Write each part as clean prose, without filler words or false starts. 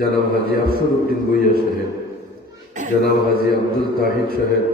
জনাব হাজি আফসর উদ্দিন ভূঁইয়া সাহেব, জনাব হাজি আব্দুল তাহিদ সাহেব,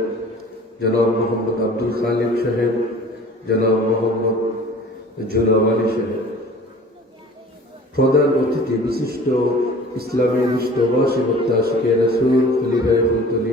জনাব মোহাম্মদ আব্দুল খালিদ সাহেব, জনাব মোহাম্মদ জুনাব আলী সাহেব। প্রধান অতিথি বিশিষ্ট ইসলামী হৃষ্টবাসী বক্তা রাসূল খলিফায়ে ফুলতলী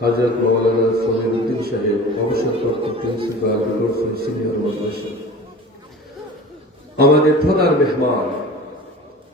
হযরত মাওলানা সমির উদ্দিন সাহেব, অবসরপ্রাপ্ত প্রিন্সিপাল রিপোর্ট সিনিয়র মাদ্রাসা। আমাদের প্রধান মেহমান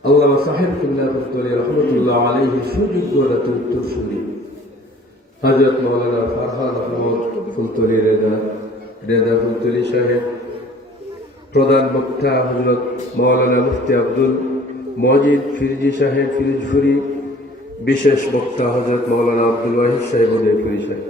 আল্লামা সাহেব কিবলা ফুলতলী রহমতুল্লাহ আলাইহি সুযোগ্য রাতুল উত্তরসূরি হযরত মাওলানা ফারহান আহমদ ফুলতলী রেদা ফুলতলী সাহেব। প্রধান বক্তা হযরত মাওলানা মুফতি আব্দুল মজিদ ফিরজি সাহেব ফিরোজপুরি। বিশেষ বক্তা হযরত মাওলানা আব্দুল ওয়াহিদ সাহেব উদয়পুরি সাহেব।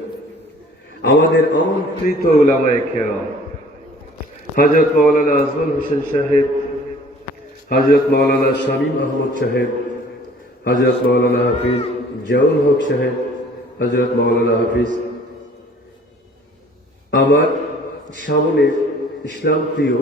আমাদের আমন্ত্রিত উলামায়ে কেরাম হযরত মাওলানা আজমল হোসেন সাহেব, হযরত মাওলানা শামীম আহমদ সাহেব, হযরত মাওলানা হাফিজ জিয়াউল হক সাহেব, হযরত মাওলানা হাফিজ। আমার সামনে ইসলাম প্রিয়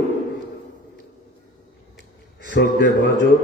শ্রদ্ধে ভাজন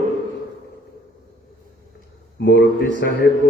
মুরব্বী সাহেব,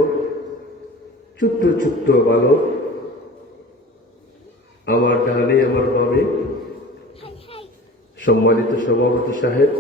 ছোট্ট ছোট্ট বালক, আমার ডানে আমার বামে সম্মানিত সভাপতি সাহেব,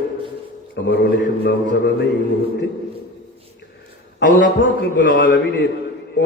আমার অনেকের নাম জানা নেই এই মুহূর্তে। আল্লাহ পাক রব্বুল আলামিনের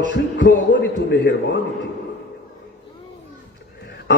অসংখ্য অগণিত মেহেরবানিতে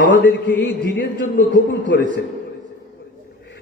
আমাদেরকে এই দিনের জন্য কবুল করেছেন,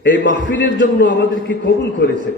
এই মাহফিলের জন্য আমাদেরকে কবুল করেছেন।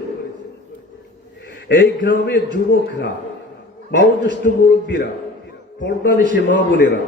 এই গ্রামের যুবকরা, বয়োজ্যেষ্ঠ মুরব্বীরা, পর্দানিশে মা বোনেরা,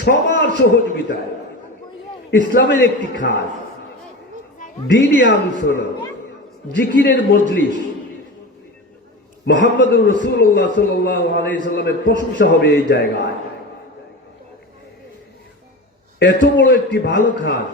সবার সহযোগিতায় ইসলামের একটি খাস দ্বীনি আলোচনা, জিকিরের মজলিস, মুহাম্মদুর রাসূলুল্লাহ সাল্লাল্লাহু আলাইহি সাল্লামের প্রশংসা হবে এই জায়গায়। এত বড় একটি ভালো কাজ,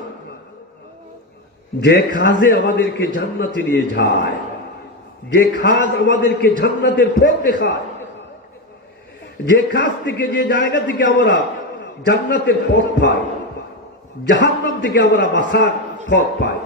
যে কাজে আমাদেরকে জান্নাতে নিয়ে যায়, যে কাজ আমাদেরকে জান্নাতের পথ দেখায়, যে কাজ থেকে, যে জায়গা থেকে আমরা জান্নাতের পথ পাই, জাহান্নাম থেকে আমরা বাঁচার পথ পাই,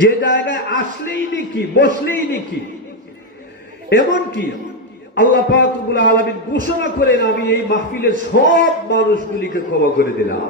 যে জায়গায় আসলেই নাকি বসলেই নাকি, এমনকি আল্লাহ পাক রব্বুল আলামিন ঘোষণা করেন, আমি এই মাহফিলের সব মানুষগুলিকে ক্ষমা করে দিলাম।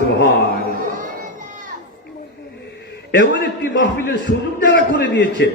সুবহানাল্লাহ। এমন একটি মাহফিলের সুযোগ যারা করে দিয়েছেন,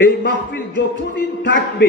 এই মাহফিল যতদিন থাকবে,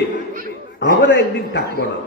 আমরা একদিন থাকবো না,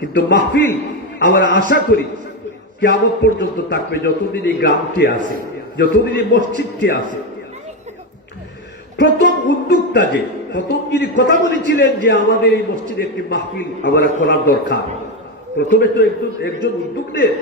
কিন্তু মাহফিল আমরা আশা করি কিয়ামত পর্যন্ত থাকবে, যতদিন এই গ্রামটি আছে, যতদিন এই মসজিদটি আছে। প্রথম উদ্যোক্তা যে প্রথম যিনি কথা বলেছিলেন যে আমাদের এই মসজিদে একটি মাহফিল আমরা করার দরকার, প্রথমে তো একজন উদ্যোগ নেন,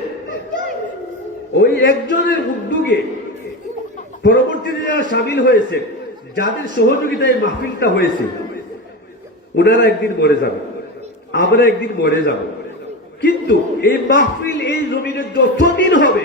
ওই একজনের উদ্যোগে পরবর্তীতে যারা সামিল হয়েছে, যাদের সহযোগিতায় মাহফিলটা হয়েছে, ওনারা একদিন মরে যাবে, আমরা একদিন মরে যাব, কিন্তু এই মাহফিল এই জমিনে যতদিন হবে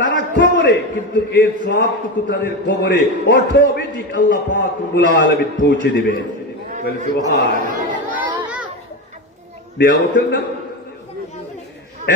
তারা কবরে, কিন্তু এর সবটুকু তাদের কবরে অটোমেটিক আল্লাহ পাক রব্বুল আলামিন পৌঁছে দিবে। নিয়ামতের না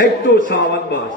এক তো শাবান মাস,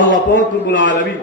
আল্লাহ পাক রব্বুল আলামিন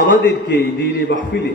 আমাদেরকে এই দ্বীনি মাহফিলে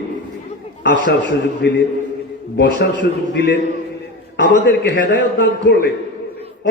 আসার সুযোগ দিলেন, বসার সুযোগ দিলেন, আমাদেরকে হেদায়েত দান করলেন,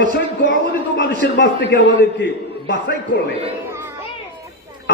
অসংখ্য অগণিত মানুষের মাঝ থেকে আমাদেরকে বাছাই করলেন,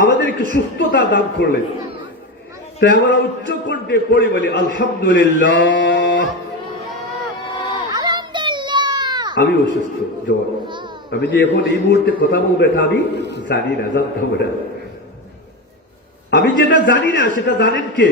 আমাদেরকে সুস্থতা দান করলেন। তাই আমরা উচ্চ কণ্ঠে পড়ি বলি আলহামদুলিল্লাহ। আমি অসুস্থ, জ্বর, আমি যে এখন এই মুহূর্তে কথা বলবো এটা আমি জানি না, জানতাম না। আমি যেটা জানি না সেটা জানেন কে?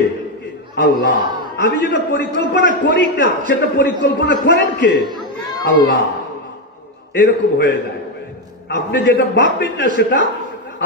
আল্লাহ। আমি যেটা পরিকল্পনা করি না সেটা পরিকল্পনা করেন কে? আল্লাহ। এরকম হয়ে যায়, আপনি যেটা ভাববেন না সেটা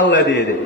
আল্লাহ দিয়ে দেন।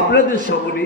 আপনাদের সামনে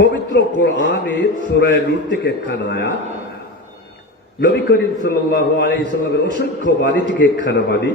পবিত্র কোরআনের সূরা নূর থেকে একখানা আয়াত, নবী করিম সাল্লাল্লাহু আলাইহি সাল্লামের অসংখ্য বাণী থেকে একখানা বাণী,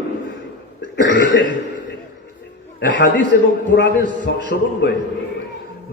হাদিস এবং কোরআনের সমন্বয়ে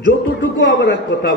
যতটুকু আমরা কথা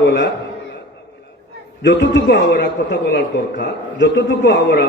বলার দরকার, যতটুকু আমরা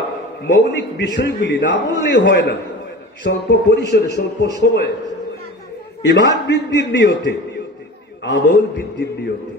মৌলিক বিষয়গুলি না বললেই হয় না, স্বল্প পরিসরে স্বল্প সময়ে ঈমান বৃদ্ধির নিয়তে, আমল বৃদ্ধির নিয়তে,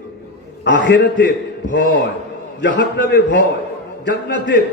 আখিরাতের ভয়, জাহান্নামের ভয়, জান্নাতের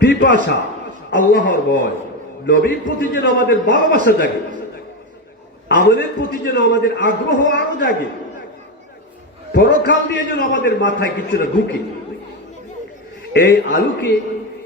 পিপাসা, আল্লাহর ভয়, নবীর প্রতি যেন আমাদের ভালোবাসা জাগে, আমলের প্রতি যেন আমাদের আগ্রহ আরো জাগে, পরকাল দিয়ে যেন আমাদের মাথায় কিছুটা ঢুকে। এই আলোকে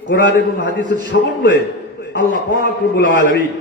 কোরআন এবং হাদিসের সমন্বয়ে আল্লাহ পাক রব্বুল আলামিন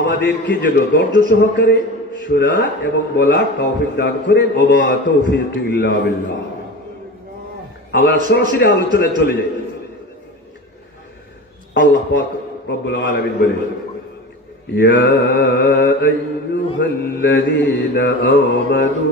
আমাদেরকে যেন ধৈর্য সহকারে শোনার এবং বলার তৌফিক দান করেন। ওয়া তৌফিক ইল্লা বিল্লাহ। আমরা সরাসরি আলোচনায় চলে যাই। আল্লাহ পাক রব্বুল আলামিন বলেন, ইয়া আইয়ুহাল্লাযীনা আমানু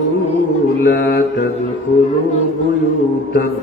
লা তাদখুলু বুয়ুতান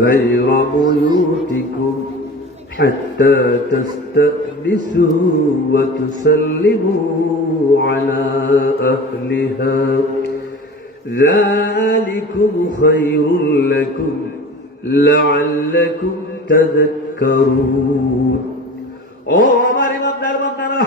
গায়রা বুয়ুতিকুম হাত্তা তাস্তানিসু ওয়া তুসাল্লিমু আলা আহলিহা যালিকুম খায়রুল লাকুম লাআল্লাকুম তাযাক্কারুন। ও আমার ইমানদার বান্দারা,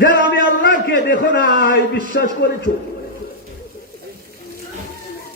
যারা আমি আল্লাহকে দেখো নাই বিশ্বাস করেছো,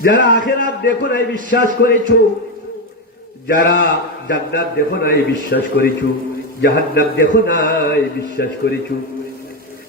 যারা আখিরাত দেখো নাই বিশ্বাস করেছো, যারা জান্নাত দেখো নাই বিশ্বাস করেছো, জাহান্নাম দেখো নাই বিশ্বাস করেছো,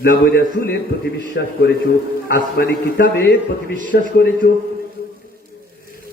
নবী রাসূলের প্রতি বিশ্বাস করেছো, আসমানি কিতাবের প্রতি বিশ্বাস করেছো,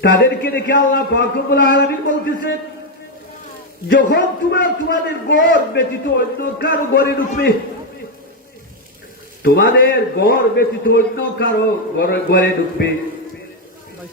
তাদেরকে দেখে আল্লাহ পাক রব্বুল আলামিন বলতেছেন, যখন তোমাদের ঘর ব্যতীত অন্য কারো ঘরে ঢুকবে, তোমাদের ঘর ব্যতীত অন্য কারো ঘরে ঢুকবে,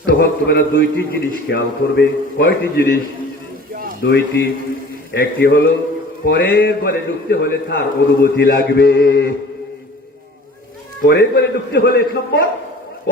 তখন তোমরা দুইটি জিনিস খেয়াল করবে। কয়টি জিনিস? দুইটি। একটি হলো পরের ঘরে ঢুকতে হলে তার অনুমতি লাগবে। পরের ঘরে ঢুকতে হলে এক নম্বর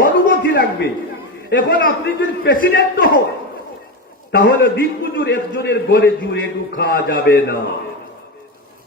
অনুমতি লাগবে। এখন আপনি যদি প্রেসিডেন্ট হন, তাহলে দিন মজুর একজনের ঘরে জুড়ে ঢুকা যাবে না।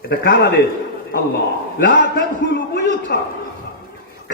এটা কার আদেশ? আল্লাহ। লা তাদখুলু বুয়ুতা,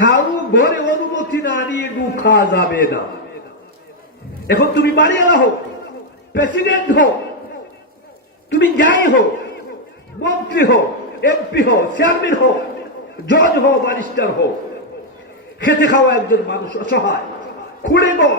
কারো ঘরে অনুমতি না নিয়ে ঢুকা যাবে না। এখন তুমি বাড়িওয়ালা হোক, প্রেসিডেন্ট হোক, তুমি যাই হোক, মন্ত্রী হোক, এমপি হোক, চেয়ারম্যান হোক, জজ হোক, ব্যারিস্টার হোক, খেতে খাওয়া একজন মানুষ অসহায়, খুঁড়ে ঘর,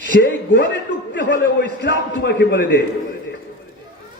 সেই ঘরে ঢুকতে হলে ও ইসলাম তোমাকে বলে দে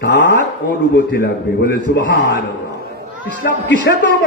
তার অনুমতি লাগবে। বলে সুবহানাল্লাহ। ইসলাম কিসের ধর্ম?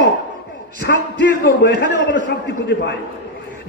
শান্তির ধর্ম। এখানে আমরা শান্তি খুঁজে পাই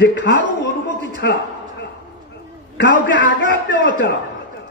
যে কারো অনুমতি ছাড়া, কাউকে আঘাত দেওয়া ছাড়া,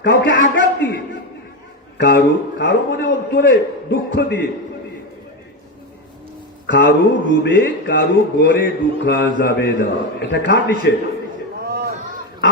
কাউকে আঘাত দিয়ে, কারো মনে অন্তরে দুঃখ দিয়ে, কারো রুমে কারো ঘরে ঢুকা যাবে না। এটা কার নিষেধ?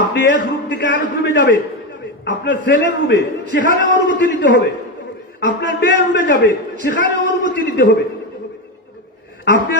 আপনি এক রুম থেকে আরেক রুমে যাবেন, আপনার ছেলের রুমে, সেখানে অনুমতি নিতে হবে। আপনার মেয়ের রুমে যাবেন, সেখানে অনুমতি নিতে হবে। আপনি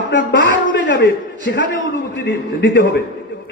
আপনার মার রুমে যাবেন, সেখানে অনুমতি নিতে হবে।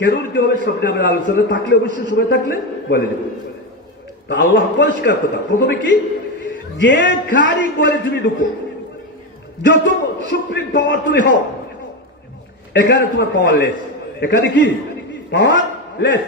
কেন নিতে হবে? সামনে আমরা আলোচনা থাকলে, অবশ্যই সময় থাকলে বলে দেব। তা আল্লাহ পরিষ্কার কথা। প্রথমে কি, যে খারি করে তুমি ঢুকো, যত সুপ্রিম পাওয়ার তুমি হও, এখানে তোমার পাওয়ারলেস। এখানে কি পাওয়ারলেস?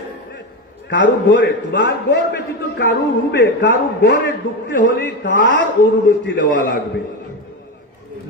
কারো ঘরে, তোমার ঘর ব্যতীত কারো রুমে কারো ঘরে ঢুকতে হলে তার অনুমতি দেওয়া লাগবে।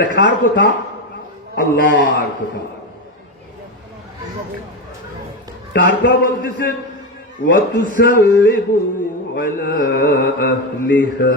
দেখার কথা আল্লাহর কথা। তারপর বলতেছেন ওয়া তুসাল্লিমু আলা আহলিহা।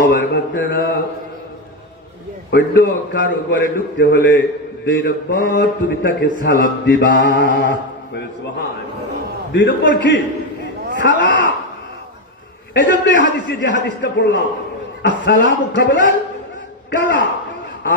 আমার বান্দারা, অন্য কারো ঘরে ঢুকতে হলে 2 নম্বর তুমি তাকে সালাম দিবা। সুবহানাল্লাহ। 2 নম্বর কি? সালাম। এজন্য হাদিসে যে হাদিসটা পড়লাম, আসসালামু ক্বাবলাল কালাম,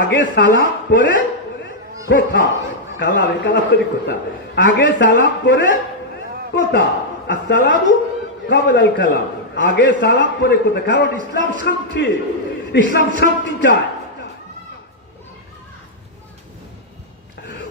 আগে সালাম পরে কথা। কালামে কালাম করে কথা, আগে সালাম পরে কথা। আসসালামু ক্বাবলাল কালাম, আগে সালাম পরে কথা। কারণ ইসলাম শান্তি, ইসলাম শান্তি চায়।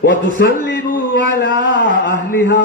ওয়া তুসাল্লিমু আলা আহলিহা,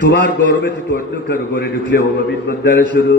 তোমার ঘর ব্যতীত অন্য কারো ঘরে ঢুকলে নবীর বান্দারা শুরু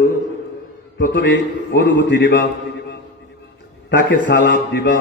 প্রথমে অনুমতি নিবা, তাকে সালাম দিবা।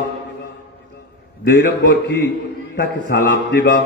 2 নম্বর কি? তাকে সালাম দিবা।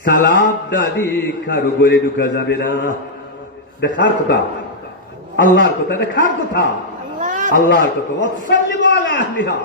সালাম না দিয়ে কারো ঘরে ঢুকা যাবে না। দেখার কথা আল্লাহর কথা, দেখার কথা আল্লাহর কথা ওয়াসাল্লিমু আলা আহলিহা।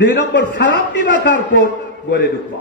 2 নম্বর সালাম দিবা, তারপর ঘরে ঢুকবা।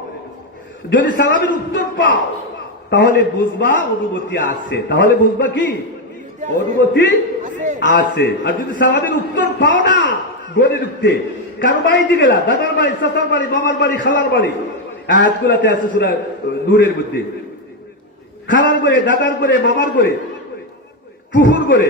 যদি সালামের উত্তর পাও তাহলে বুঝবা অনুমতি আছে, তাহলে বুঝবা কি অনুমতি আছে। আর যদি সালামের উত্তর পাও না ঘরে ঢুকতে, কারো বাড়িতে গেলা, দাদার বাড়ি, চাচার বাড়ি, মামার বাড়ি, খালার বাড়ি, আয়াতগুলাতে আছে সূরা নূরের মধ্যে, খালার করে, দাদার করে, মামার করে, ফুফুর করে,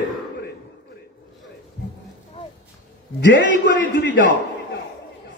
যেই করে তুমি যাও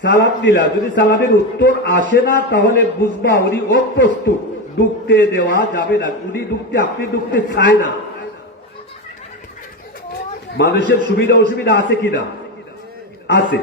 সালাম দিলা, যদি সালামের উত্তর আসে না তাহলে বুঝবা উনি অপ্রস্তুত, ঢুকতে দেওয়া যাবে না। উনি ঢুকতে, আপনি ঢুকতে চায় না। মানুষের সুবিধা অসুবিধা আছে কিনা? আছে।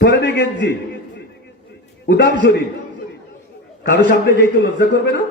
পরে গেঞ্জি উদাম শরীর, কারো সামনে যেতে লজ্জা করবে না?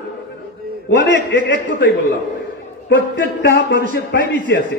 অনেক এক কথাই বললাম, প্রত্যেকটা মানুষের প্রাইভেসি আছে।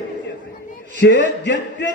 সে যেতে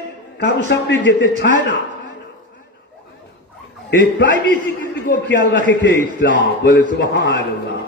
কারো সামনে যেতে চায় না। এই প্রাইভেসি কিন্তু খেয়াল রাখে কে? ইসলাম। বলে সুবহানাল্লাহ।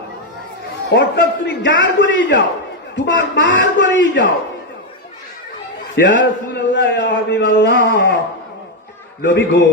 অর্থাৎ তুমি যার করেই যাও, তোমার মার করেই যাও, ইয়া রাসূলুল্লাহ, ইয়া হাবিবাল্লাহ, নবী গো,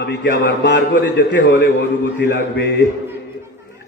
আমি কি আমার মার ঘরে যেতে হলে অনুমতি লাগবে?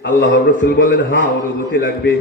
আল্লাহর রাসূল বলেন, হ্যাঁ অনুমতি লাগবে।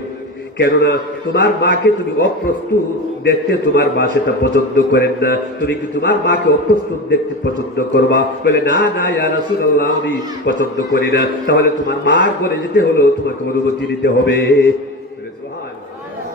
কেননা তোমার মাকে তুমি অপ্রস্তুত দেখতে তোমার মা সেটা পছন্দ করেন না। তুমি কি তোমার মাকে অপ্রস্তুত দেখতে পছন্দ করবা? বলে না না ইয়া রাসূলুল্লাহ, আমি পছন্দ করি না। তাহলে তোমার মার ঘরে যেতে হলেও তোমাকে অনুমতি নিতে হবে।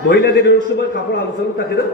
মহিলাদের সময় কাপড় আলোচনা থাকে না,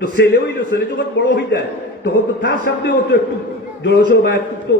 তো ছেলে যখন বড় হয়ে যায় তখন তো তার সামনেও তো একটু জড়সড় বা একটু তো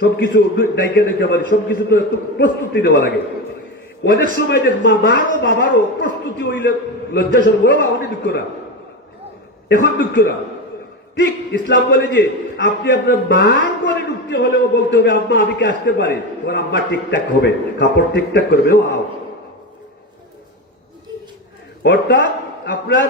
সবকিছু ডাইকা ডাইকা মানে সবকিছু তো একটু প্রস্তুতি নেওয়া লাগে। অনেক সময় যে মারও বাবারও প্রস্তুতি হইলে লজ্জাসর বড় বা অনেক দুঃখ না, এখন দুঃখ না। ঠিক ইসলাম বলে যে আপনি আপনার মার ঘরে ঢুকতে হলেও বলতে হবে, আম্মা আমি কি আসতে পারি? তোমার আম্মা ঠিকঠাক হবে, কাপড় ঠিকঠাক করবে, ও আও। অর্থাৎ আপনার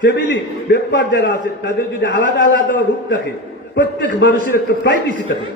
ফ্যামিলি মেম্বার যারা আছেন তাদের যদি আলাদা আলাদা রূপ থাকে, প্রত্যেক মানুষের একটা প্রাইভেসি থাকে।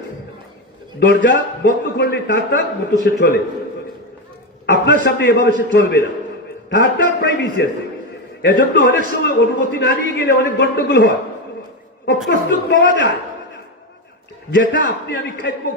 দরজা বন্ধ করলে তার মতো সে চলে, আপনার সামনে এভাবে সে চলবে না, তার প্রাইভেসি আছে। এজন্য অনেক সময় অনুমতি না নিয়ে গেলে অনেক গন্ডগোল হয়, অপ্রস্তুত পাওয়া যায়, যেটা আপনি আমি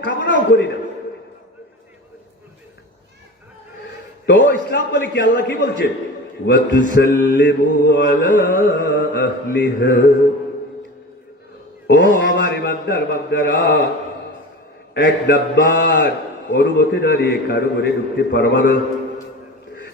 কামনাও করি না। তো ইসলাম বলে কি, আল্লাহ কি বলছেন? وَتُسَلِّمُوا عَلَىٰ أَهْلِهَا। ও আমার ইমানদার বান্দারা, 1 নাম্বার অনুমতি না নিয়ে কারো ঘরে ঢুকতে পারবা না।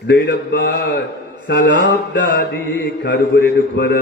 2 নাম্বার সালাম না দিয়ে কারো ঘরে ঢুকবা না।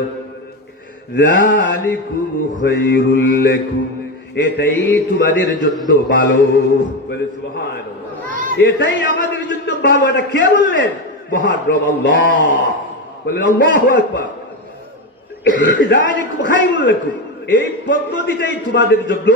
যালিকুম খায়রুল লাকুম, এটাই তোমাদের জন্য ভালো। বলে সুবহানাল্লাহ, এটাই আমাদের জন্য ভালো। এটা কে বললেন? মহান রব আল্লাহ। বলেন আল্লাহু আকবার। যালিকুম খায়রুল লাকুম, এই পদ্ধতিটাই তোমাদের জন্য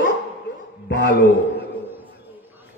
ভালো।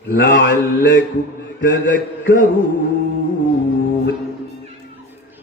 লাআল্লাকুম তাযাক্কারুন,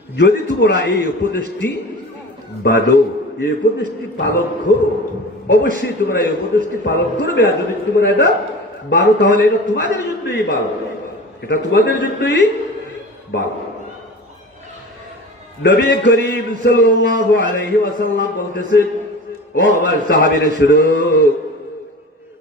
যদি তোমরা এই উপদেশটি মানো, এই উপদেশটি পালন করো, অবশ্যই তোমরা এই উপদেশটি পালন করবে। আর যদি তোমরা এটা মানো তাহলে এটা তোমাদের জন্যই ভালো, এটা তোমাদের জন্যই ভালো। নবী করিম সাল্লাল্লাহু আলাইহি ওয়াসাল্লাম বলতেছেন, ও আমার সাহাবীরা শুনো,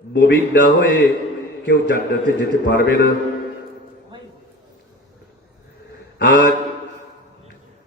মুমিন না হয়ে কেউ জান্নাতে যেতে পারবে না। আর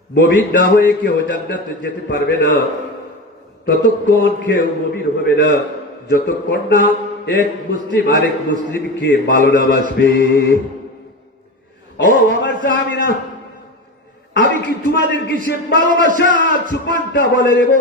মুমিন না হয়ে কেউ জান্নাতে যেতে পারবে না ততক্ষণ কেউ মুমিন হবে না যতক্ষণ না এক মুসলিম আরেক মুসলিমকে ভালো না বাসবে। ও আমার সাহাবীরা, আমি কি তোমাদেরকে সে ভালোবাসার সুপানটা বলে দেব?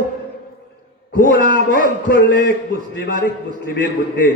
খোলা বল করলে এক মুসলিম আরেক মুসলিমের মধ্যে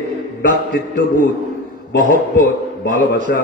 ভ্রাতৃত্ববোধ, মহব্বত, ভালোবাসা,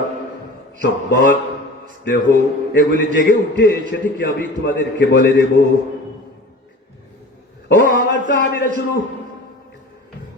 সম্মান, স্নেহ এগুলি জেগে উঠে, সেটিকে আমি তোমাদেরকে বলে দেব। ও আমার সাহাবীরা শুনো,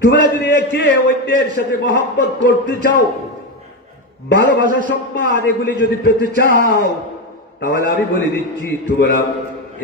তোমরা যদি একে অন্যের সাথে মহব্বত করতে চাও, ভালোবাসা, সম্মান এগুলি যদি পেতে চাও, তাহলে আমি বলে দিচ্ছি তোমরা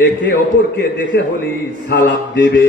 একে অপরকে দেখে হলেই সালাম দেবে।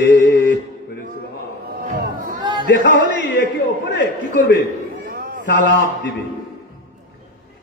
দেখা হলেই একে অপরে কি করবে? সালাম দিবে।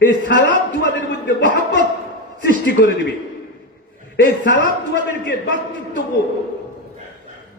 এই সালাম তোমাদের মধ্যে মহব্বত সৃষ্টি করে দিবে। এই সালাম তোমাদেরকে ভ্রাতৃত্ববোধ,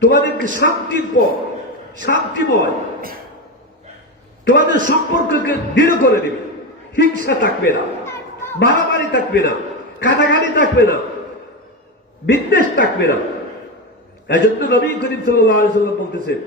তোমাদেরকে শান্তির পর, শান্তিময়, তোমাদের সম্পর্ককে দৃঢ় করে দেবে। হিংসা থাকবে না, মারামারি থাকবে না, কাটাকাটি থাকবে না, বিদ্বেষ থাকবে না। এজন্য নবী করিম সাল্লাল্লাহু আলাইহি ওয়াসাল্লাম বলতেছেন,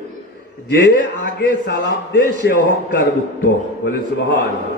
যে আগে সালাম দে সে অহংকার মুক্ত। বলে সুবহানাল্লাহ।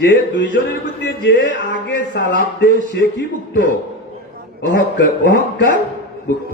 যে দুইজনের মধ্যে যে আগে সালাম দে সে কি মুক্ত? অহংকার, অহংকার মুক্ত।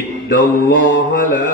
ইন্নাল্লাহা লা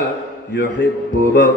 ইউহিব্বু মান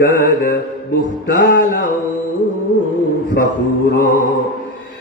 কানা মুখতালান ফাখুরা।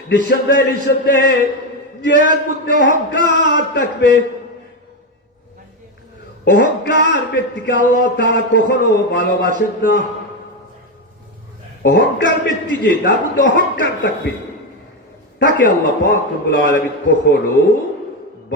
নিঃসন্দেহে নিঃসন্দেহে যে মধ্যে অহংকার থাকবে, অহংকার ব্যক্তিকে আল্লাহ তাআলা কখনো ভালোবাসেন না। অহংকার ব্যক্তি যে তার মধ্যে অহংকার থাকবে, তাকে আল্লাহ পাক রব্বুল আলামিন কখনো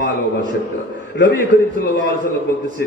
ভালোবাসেন না। নবী করিম সাল্লাল্লাহু আলাইহি ওয়াসাল্লাম বলতেছে,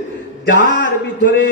যার ভিতরে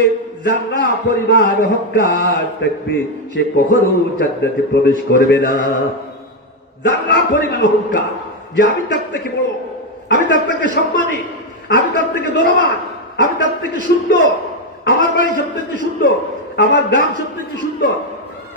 জাররা পরিমাণ অহংকার থাকবে সে কখনো জান্নাতে প্রবেশ করবে না। জাররা পরিমাণ অহংকার, যে আমি তার থেকে বড়, আমি তার থেকে সম্মানী, আমি তার থেকে ধনবান, আমি তার থেকে সুন্দর, আমার বাড়ি সবথেকে সুন্দর, আমার গ্রাম সবথেকে সুন্দর,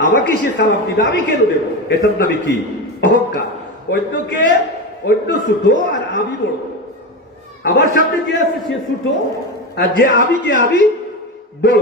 আমাকে সে সালাম দিবে, আমি কেন দেব? এটার নামে কি? অহংকার। অন্যকে অন্য ছোট আর আমি বড়, আমার সামনে যে আছে সে ছোট আর যে আমি বড়,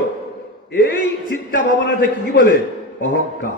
এই চিন্তা ভাবনাটা কি বলে? অহংকার।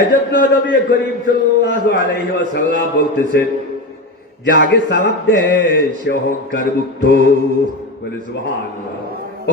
এজন্য নবী করিম সাল্লাল্লাহু আলাইহি ওয়াসাল্লাম বলতেছেন, যে আগে সালাম দেয় সে অহংকার মুক্ত। বলে সুবহানাল্লাহ।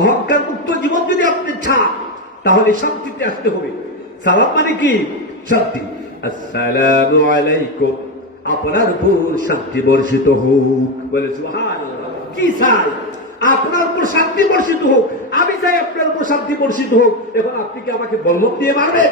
অহংকার মুক্ত জীবন যদি আপনি চান তাহলে শান্তিতে আসতে হবে। সালাম মানে কি? শান্তি। আসসালামু আলাইকুম, আপনার উপর শান্তি বর্ষিত হোক। বলে সুবহানাল্লাহ। কি চাই? আপনার উপর শান্তি বর্ষিত হোক। আমি চাই আপনার উপর শান্তি বর্ষিত হোক। এখন আপনি কি আমাকে বল্লম দিয়ে মারবে?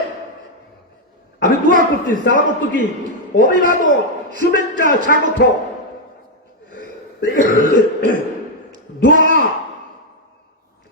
আমি দোয়া করতেছি। সালাম অর্থ কি? অভিবাদন, শুভেচ্ছা, স্বাগত, দোয়া।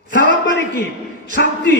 সালাম মানে কি? শান্তি।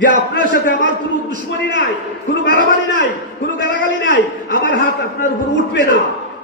যে আপনার সাথে আমার কোনো দুশ্মনী নাই, কোনো মারামারি নাই, কোনো গালাগালি নাই, আমার হাত আপনার উপর উঠবে না।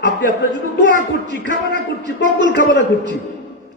আপনি আপনার জন্য দোয়া করছি, কামনা করছি, মঙ্গল কামনা করছি।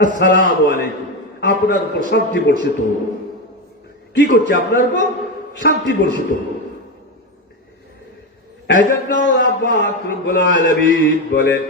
আসসালামু আলাইকুম, আপনার উপর শান্তি বর্ষিত হোক। কি করছে? আপনার উপর শান্তি বর্ষিত হোক। এজন্য আল্লাহ পাক রব্বুল আলামিন বলেন,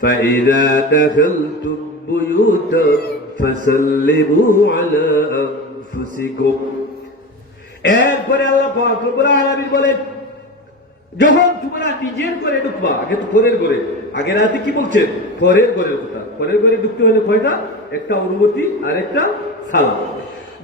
فَإِذَا دَخَلْتُمْ بُيُوتًا فَسَلِّمُوا عَلَىٰ أَنفُسِكُمْ। এরপরে আল্লাহ পাক রব্বুল আলামিন বলেন, যখন তোমরা নিজের ঘরে ঢুকবা, আগে তো পরের ঘরে, আগের রাতে কি বলছেন? পরের ঘরের কথা। পরের ঘরে ঢুকতে হলে কয়টা? একটা অনুমতি আর একটা সালাম।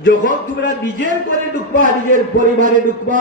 যখন তোমরা নিজের ঘরে ঢুকবা, নিজের পরিবারে ঢুকবা,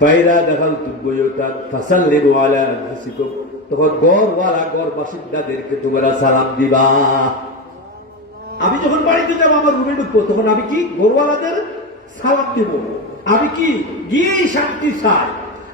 ফাইদা দাখালতুম বুয়ুতান ফাসাল্লিমু আলা আনফুসিকুম, তখন ঘরওয়ালা, ঘর বাসিন্দাদেরকে তোমরা সালাম দিবা। আমি যখন বাড়িতে যাবো, আমার রুমে ঢুকবো, তখন আমি কি ঘরওয়ালাদের সালাম দিব। আমি কি গিয়েই শান্তি চাই।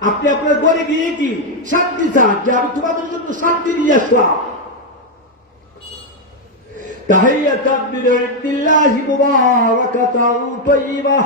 আপনি আপনার ঘরে গিয়ে কি শান্তি চান, যে আমি তোমাদের জন্য শান্তি নিয়ে আসলাম। তাহিয়াতাম মিন ইনদিল্লাহি মুবারাকাতান তাইয়্যিবাহ।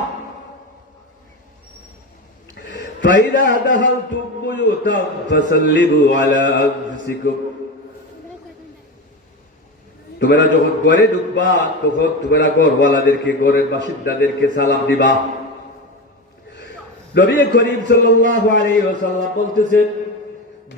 فإذا دخلتم بيوتا فسلموا على أنفسكم। তোমরা যখন ঘরে ঢুকবা, তখন তোমরা ঘরওয়ালাদেরকে, ঘরের বাসিন্দাদেরকে সালাম দিবা। নবী করিম সাল্লাল্লাহু আলাইহি ওয়াসাল্লাম বলতেছেন,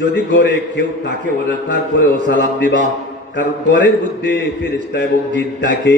যদি ঘরে কেউ থাকে না, তারপরেও সালাম দিবা, কারণ ঘরের মধ্যে ফেরেশতা এবং জিন থাকে।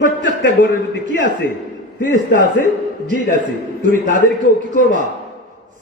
প্রত্যেকটা ঘরের মধ্যে কি আছে? ফেরেশতা আছে, জিন আছে। তুমি তাদেরকেও কি করবা?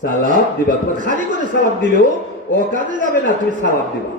সালাম দিবা। তোমার খালি করে সালাম দিলেও ও কাজে যাবে না, তুমি সালাম দিবা।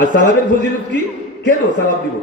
আর সালামের ফজিলত কি? কেন সালাম দিব?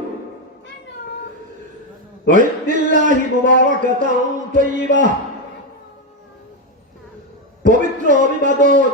পবিত্র অভিবাদন,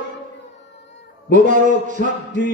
মুবারক, শান্তি,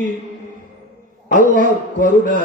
আল্লাহর করুণা,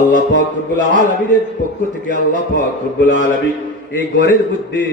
আল্লাহ পাক রব্বুল আলামিনের পক্ষ থেকে আল্লাহ পাক রব্বুল আলামিন এই ঘরের মধ্যে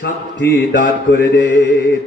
শান্তি দান করে দেন।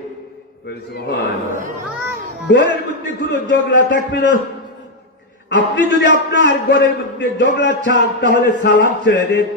সুবহানাল্লাহ। ঘরের মধ্যে কোনো ঝগড়া থাকবে না। আপনি যদি আপনার ঘরের মধ্যে ঝগড়া চান, তাহলে সালাম ছেড়ে দেন।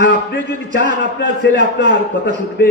আর আপনি যদি চান আপনার ছেলে আপনার কথা শুনবে,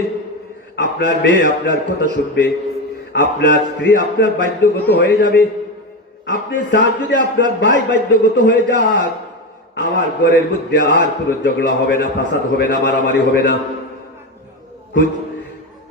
আপনার মেয়ে আপনার কথা শুনবে, আপনার স্ত্রী আপনার বাধ্যগত হয়ে যাবে, আপনি চান যদি আপনার ভাই বাধ্যগত হয়ে যাক, আমার ঘরের মধ্যে আর কোনো ঝগড়া হবে না, ফাসাদ হবে না, মারামারি হবে না।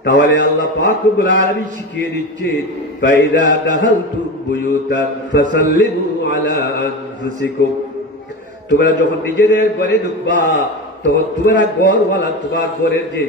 তাহলে আল্লাহ পাক রব্বুল আলামিন শিখিয়ে দিচ্ছে, ফাইদা দাখালতুম বুয়ুতান ফাসাল্লিমু আলা আনফুসিকুম, তোমরা যখন নিজেদের ঘরে ঢুকবা তখন তোমরা ঘরওয়ালা, তোমার ঘরের যে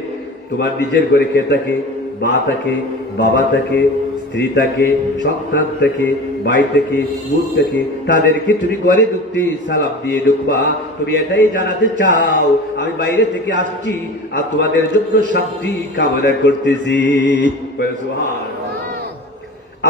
তোমার নিজের ঘরে কে থাকে, মা থাকে, বাবা থাকে, স্ত্রী থাকে, সন্তান থাকে, ভাই থাকে, বোন থাকে, তাদেরকে তুমি ঘরে ঢুকতে সালাম দিয়ে ঢুকবা। তুমি এটাই জানাতে চাও আমি বাইরে থেকে আসছি আর তোমাদের জন্য শান্তি কামনা করতেছি।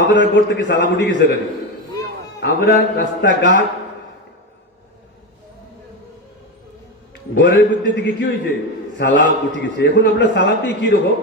আমরা ঘর থেকে সালাম উঠে গেছে না, আমরা রাস্তাঘাট ঘরের মধ্যে থেকে কি হয়েছে, সালাম উঠে গেছে। এখন আমরা সালাম দিয়ে কি রকম,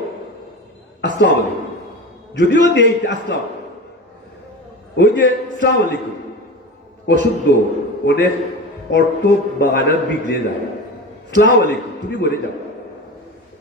আসসালাম আলাইকুম, যদিও নেই আসলাম, ওই যে আসসালাম আলাইকুম অশুদ্ধ, অনেক অর্থ বাগানা বিগড়ে যায়। আসসালাম আলাইকুম তুমি বলে যাও,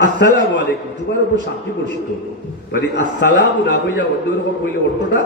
আসসালামু আলাইকুম তোমার উপর শান্তি বর্ষিত হতো, মানে আসসালাম না হয়ে যাও অন্যরকম বললে অর্থটা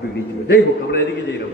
বিগড়ে যাবে। যাই হোক, আমরা এদিকে যাই না।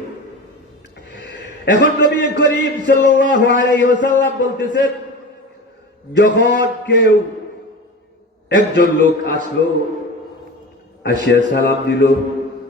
এখন নবী করিম সাল্লাল্লাহু আলাইহি ওয়াসাল্লাম বলতেছেন, যখন কেউ একজন লোক আসলো, আসিয়া সালাম দিল,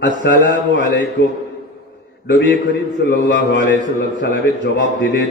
আসসালামু আলাইকুম, নবী করিম সাল্লাল্লাহু আলাইহি ওয়াসাল্লাম সালামের জবাব দিলেন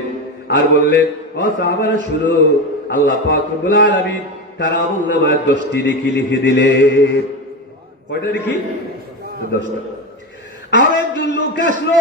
আর বললেন, ও সাহাবারা শুনো, আল্লাহ পাক রব্বুল আলামিন তার আমলনামায় 10টি নেকি লিখে দিলেন। কয়টা নেকি? 10টা। আর একজন লোক আসলো,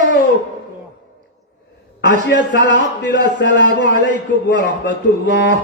আসিয়া সালাম দিল, আসসালামু আলাইকুম ওয়া রাহমাতুল্লাহ,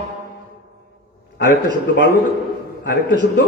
আরেকটা শব্দ বাড়লো না, আরেকটা শব্দ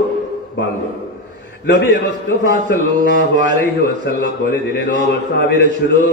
বাড়লো। নবী মুস্তাফা সাল্লাল্লাহু আলাইহি ওয়াসাল্লাম বলে দিলেন, ও আমার সাহাবীরা শুনো,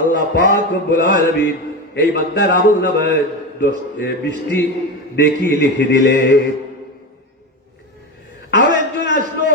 আল্লাহ পাক রব্বুল আলামিন এই বান্দার আমলনামায় 20টি নেকি লিখে দিলেন। আর একজন আসলো,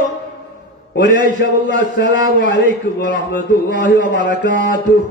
ওরে আয়েশা বলল, আসসালামু আলাইকুম ওয়া রাহমাতুল্লাহি ওয়া বারাকাতুহু।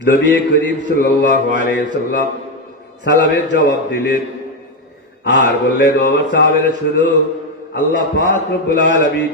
নবী করিম সাল্লাল্লাহু আলাইহি ওয়াসাল্লাম সালামের জবাব দিলেন আর বললেন, আমার সাহাবীরা শুনো, আল্লাহ পাক রব্বুল আলামিন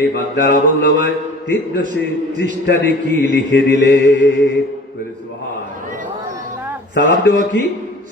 এই বান্দার আমলনামায় 330টা নেকি লিখে দিলেন। সালাম দেওয়া কি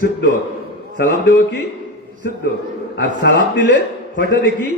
সুন্নত, সালাম দেওয়া কি সুন্নত। আর সালাম দিলে কয়টা নেকি?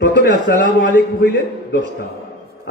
প্রথমে আসসালামু আলাইকুম হইলে 10টা,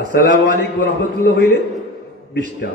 আসসালামু আলাইকুম ওয়া রাহমাতুল্লাহ হইলে 20টা,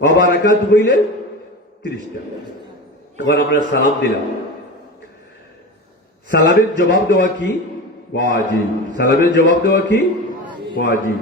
ওয়া বারাকাতুহু হইলে 30টা। এবার আমরা সালাম দিলাম, সালামের জবাব দেওয়া কি ওয়াজিব, সালামের জবাব দেওয়া কি ওয়াজিব।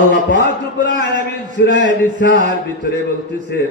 আল্লাহ পাক রব্বুল আলামিন সূরা নিসার ভিতরে বলতেছেন,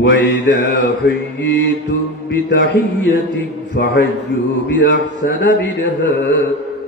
ওয়াইদা হুয়িতুম বিতাহিয়াতিন ফাহাইয়ু বিআহসানা মিনহা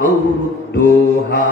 আও রুদ্দুহা,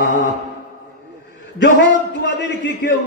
যখন তোমাদেরকে কেউ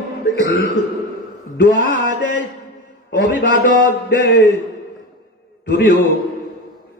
দোয়া দেয়, অভিবাদন দেয়, তুমিও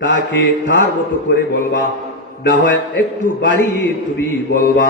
তাকে তার মতো করে বলবা, না হয় একটু বাড়িয়ে তুমি বলবা।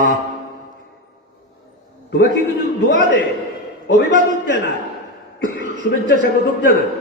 তোমাকে কিন্তু দোয়া দেয়, অভিবাদন জানায়, শুভেচ্ছা স্বাগতম জানায়,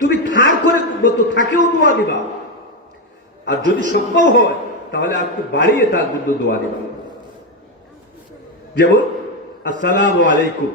তুমি থার করে মতো থাকেও দোয়া দিবা, আর যদি সম্ভব হয় তাহলে আর একটু বাড়িয়ে তার জন্য দোয়া দিবা। যেমন আসসালামু আলাইকুম,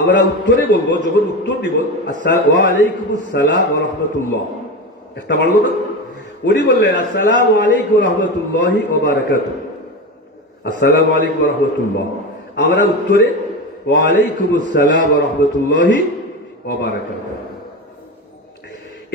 আমরা উত্তরে বলবো, যখন উত্তর দিব ওয়া আলাইকুম আসসালাম ওয়া রাহমাতুল্লাহ, একটা বলবো না, উনি বললেন আসসালামু আলাইকুম ওয়া রাহমাতুল্লাহি ওয়া বারাকাতুহু, আসসালামু আলাইকুম ওয়া রাহমাতুল্লাহ, আমরা উত্তরে ওয়া আলাইকুম আসসালাম ওয়া রাহমাতুল্লাহি ওয়া বারাকাতুহু।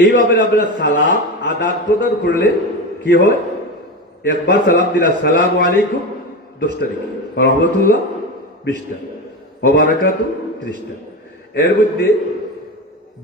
এইভাবে আমরা সালাম আদান প্রদান করলে কি হয়, একবার সালাম দিলে আসসালামু আলাইকুম 10টা নেকি, ওয়া রাহমাতুল্লাহ 20টা, ওয়া বারাকাতুহু 30টা। এর মধ্যে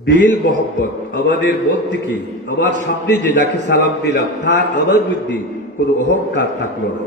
দিল মহব্বত আমাদের মন থেকে, আমার সামনে যে যাকে সালাম দিলাম তার আমার মধ্যে কোনো অহংকার থাকলো না,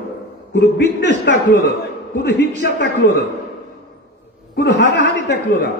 কোনো বিদ্বেষ থাকলো না, কোনো হিংসা থাকলো না, কোনো হানাহানি থাকলো না।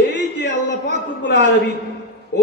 এই যে আল্লাহ পাক রব্বুল আলামিন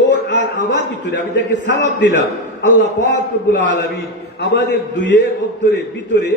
ওর আর আমার ভিতরে, আমি যাকে সালাম দিলাম, আল্লাহ পাক রব্বুল আলামিন আমাদের দুইয়ের অন্তরের ভিতরে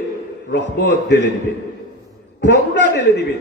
রহমত ঢেলে দিবেন, করুণা ঢেলে দিবেন,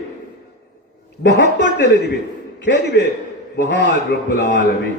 মহব্বত ঢেলে দিবেন, খেয়ে দিবেন মহান রব্বুল আলামিন।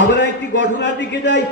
আমরা একটি ঘটনার দিকে যাই।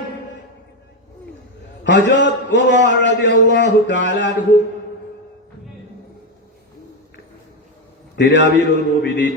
হযরত ওমর রাদিয়াল্লাহু তাআলা আনহু তিনি আমিরুল মুমিনিন।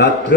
রাত্র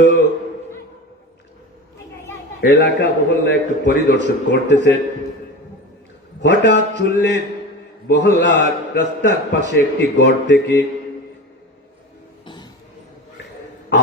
এলাকা মহল্লা একটু পরিদর্শন করতেছেন। হঠাৎ শুনলেন মহল্লার রাস্তার পাশে একটি গড় থেকে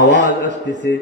আওয়াজ আসতেছে,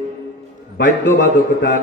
বাদ্যবাদকতার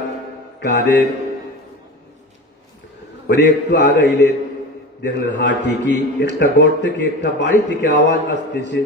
গানের। উনি একটু আগাইলেন, দেখলেন হ্যাঁ ঠিকই, একটা গড় থেকে একটা বাড়ি থেকে আওয়াজ আসতেছে।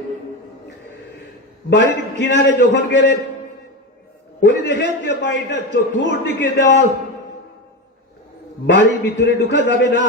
বাড়ির কিনারে যখন গেলেন উনি দেখেন যে বাড়িটা চতুর্দিকে দেওয়াল, বাড়ির ভিতরে ঢুকা যাবে না।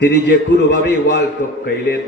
তিনি যে কোনোভাবে ওয়াল টপকাইলেন,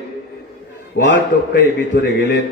ওয়াল টপকাই ভিতরে গেলেন।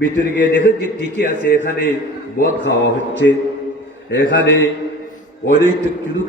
ভিতরে গিয়ে দেখেন যে টিকে আছে, এখানে মদ খাওয়া হচ্ছে, এখানে অনেক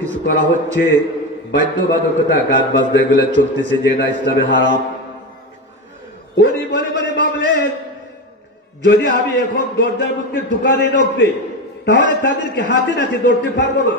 কিছু করা হচ্ছে, বাদ্যবাদকতা গান বাজনা এগুলো চলতেছে, যেটা ইসলামে হারাম। উনি মনে মনে ভাবলেন যদি আমি এখন দরজার মধ্যে দোকানে ঢুকতে, তাহলে তাদেরকে হাতে নাতে ধরতে পারবো না।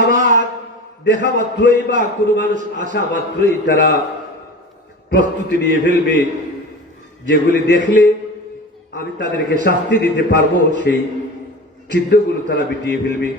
আমার দেখা মাত্রই বা কোনো মানুষ আসা মাত্রই তারা প্রস্তুতি নিয়ে ফেলবে, যেগুলি দেখলে আমি তাদেরকে শাস্তি দিতে পারবো, সেই চিহ্নগুলো তারা মিটিয়ে ফেলবে।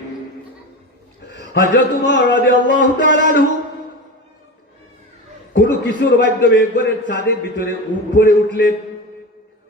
হযরত ওমর রাদিয়াল্লাহু তাআলা আনহু কোন কিছুর মাধ্যমে ঘরের ছাদের ভিতরে উপরে উঠলেন।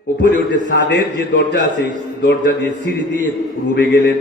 উপরে উঠে ছাদের যে দরজা আছে, দরজা দিয়ে সিঁড়ি দিয়ে রুমে গেলেন।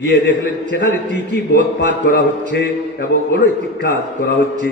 গিয়ে দেখলেন সেখানে ঠিকই মদ পান করা হচ্ছে এবং অনৈতিক কাজ করা হচ্ছে।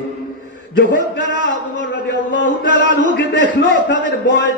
যখন তারা ওমর রাদিয়াল্লাহু তাআলা আনহুকে দেখলো, তাদের ভয়,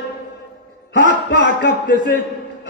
হাত পা কাঁপতেছে,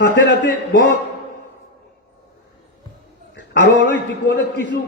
হাতে হাতে মদ, আরো অনৈতিক অনেক কিছু।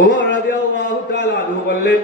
ওমর রাদিয়াল্লাহু তাআলা আনহু বললেন,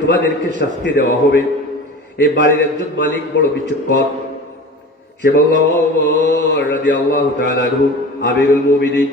তোমাদেরকে শাস্তি দেওয়া হবে। এই বাড়ির একজন মালিক বড় বিচক্ষণ, সে বলল, ওমর রাদিয়াল্লাহু তাআলা আনহু, আমিরুল মুমিনিন,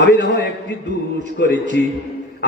আমি না হয় একটি দোষ করেছি,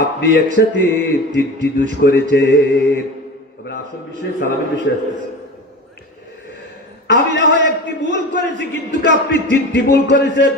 আপনি একসাথে 3টি দোষ করেছেন। আমরা আসল বিষয়ে সালামের বিষয়ে আসতেছি। আমি না হয় একটি ভুল করেছি, কিন্তু আপনি 3টি ভুল করেছেন।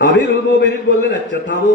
আমিরুল মুমিনিন বললেন, আচ্ছা থামো,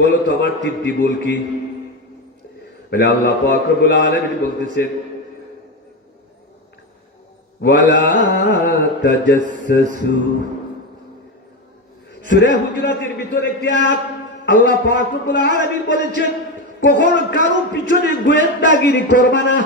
বলো তো আমার 3টি ভুল কি? বলে আল্লাহ পাক রব্বুল আলামিন বলতেছেন, ওয়ালা তাজাসসু। সূরা হুজুরাতের ভিতরে একটি আয়াত আল্লাহ পাক রব্বুল আলামিন বলেছেন, কখনো কারো পিছনে গোয়েন্দাগিরি করবা না।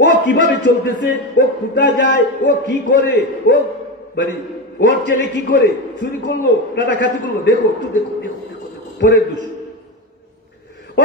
ও কিভাবে চলতেছে, ও কোথায় যায়, ও কি করে, ও মানে ওর ছেলে কি করে, চুরি করলো না ডাকাতি করলো, দেখো একটু দেখো দেখো দেখো পরের দোষ।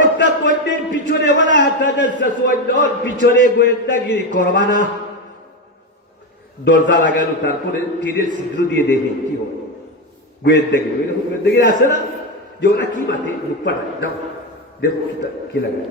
অর্থাৎ অন্যের পিছনে অন্যের পিছনে গোয়েন্দাগিরি করবা না। দরজা লাগানো, তারপরে তীরের ছিদ্র দিয়ে দেখে কি হবে গোয়েন্দাগিরি। ওইরকম গোয়েন্দাগিরি আছে না, যে ওরা কি মাঠে মুখ পাঠায়, যাও দেখো কি লাগে।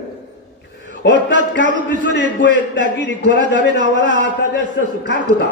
অর্থাৎ কারো পিছনে গোয়েন্দাগিরি করা যাবে না। ওরা তাজাসসু, কার কথা?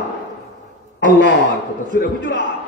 আল্লাহর কথা। সূরা হুজুরাত,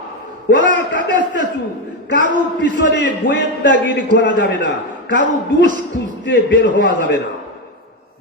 ওরা তাজাসসু, কারো পিছনে গোয়েন্দাগিরি করা যাবে না, কারো দোষ খুঁজতে বের হওয়া যাবে না।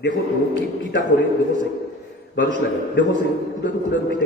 দেখো তো কিতা করে, দেখো সে মানুষ লাগে, দেখো সে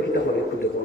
কিতা করে, একটু দেখো।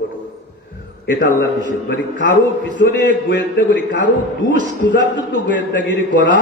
এটা আল্লাহর নিষেধ। মানে কারো পিছনে গোয়েন্দাগিরি, কারো দোষ খোঁজার জন্য গোয়েন্দাগিরি করা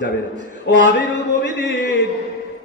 যাবে না। ও আমিরুল মুমিনিন,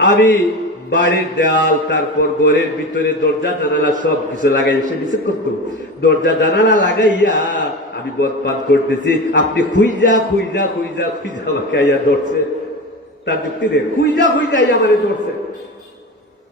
আমি বাড়ির দেয়াল, তারপর ঘরের ভিতরে দরজা জানালা সব কিছু লাগাই, সে নিষেধ করতো, দরজা জানালা লাগাইয়া আমি বদপান করতেছি, আপনি খুইজা খুইজা খুইজা খুইজা আমাকে আইয়া ধরছে। তার যুক্তি নেই, খুইজা খুইজা আইয়া আমাকে ধরছে।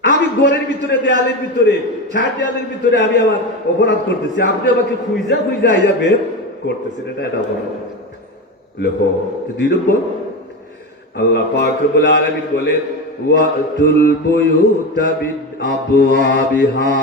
আমি ঘরের ভিতরে, দেয়ালের ভিতরে, ছাড় দেয়ালের ভিতরে আমি আমার অপরাধ করতেছি, আপনি আমাকে খুইজা খুইজা আইয়া বের করতেছেন, এটা অপরাধ। লেখো 2 নম্বর, আল্লাহ পাক রব্বুল আলামিন বলেন, ওয়াতুল বুয়ুতা বিন আবওয়াবিহা।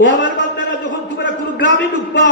ও আমার বান্দারা, যখন তোমরা কোন গ্রামে ঢুকবা,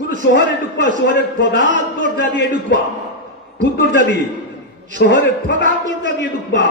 কোন শহরে ঢুকবা, শহরের প্রধান দরজা দিয়ে ঢুকবা। কোন দরজা দিয়ে? শহরের প্রধান দরজা দিয়ে ঢুকবা।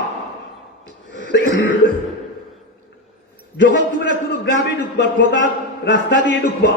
যখন তোমরা কোন গ্রামে ঢুকবা, প্রধান রাস্তা দিয়ে ঢুকবা।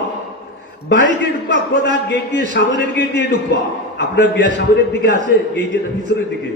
বাড়িতে ঢুকবা, প্রধান গেট দিয়ে, সামনের গেট দিয়ে ঢুকবা। আপনার বিয়া সামনের দিকে আসে, গেটের পিছনের দিকে,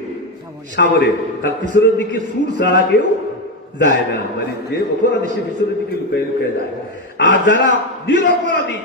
সামনে, তার পিছনের দিকে সুর ছাড়া কেউ যায় না, মানে যে অপরাধী সে পিছনের দিকে লুকায় লুকায় যায়। আর যারা নিরপরাধী,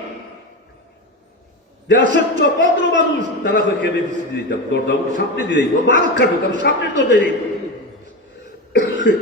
যারা স্বচ্ছ ভদ্র মানুষ, তারা কেঁদে পিছিয়ে দিতাম, দরজা সামনে দিয়ে দিই, মার খাটুক, আমি সামনের দরজায় যাই।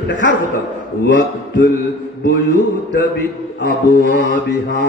দেখার কথা ওয়াক্তুল বুয়ুতা বিল আবওয়াবিহা।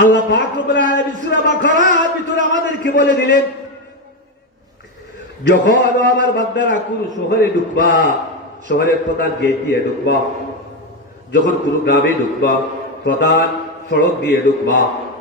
আল্লাহ পাক রব্বুল আলামিন সূরা বাকারার ভিতরে আমাদেরকে বলে দিলেন, যখন আমার বান্দারা কোন শহরে ঢুকবা, শহরের প্রধান গেট দিয়ে ঢুকবা, যখন কোন গ্রামে ঢুকবা প্রধান সড়ক দিয়ে ঢুকবা,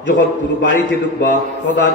যখন কোন বাড়িতে ঢুকবা প্রধান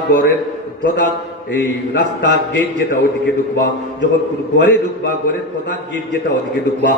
এই রাস্তার গেট যেটা ওদিকে ঢুকবা, যখন কোন ঘরে ঢুকবা ঘরের প্রধান গেট যেটা ওদিকে ঢুকবা।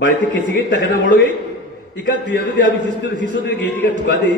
বাড়িতে কেসি গেট থাকে না, বড় গেট, ইকা তুই যদি আমি ফিসনের গেট ইকা ঢুকা দিই,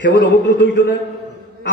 সেমন অবগ্রত হইতো না।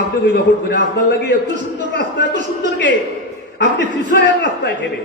আপনি ওই রকম করে আপনার লাগে এত সুন্দর রাস্তা, এত সুন্দর গেট, আপনি ফিসনের রাস্তায় খেলে,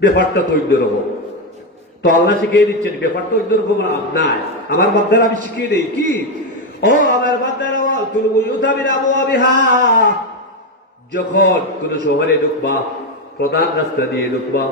ব্যাপারটা তো অন্যরকম। তো আল্লাহ শিখিয়ে দিচ্ছেন ব্যাপারটা অন্যরকম নাই। আমার বান্দারা আমি শিখিয়ে দেই কি, ও আমার বান্দারা যখন কোন শহরে ঢুকবা প্রধান রাস্তা দিয়ে ঢুকবা,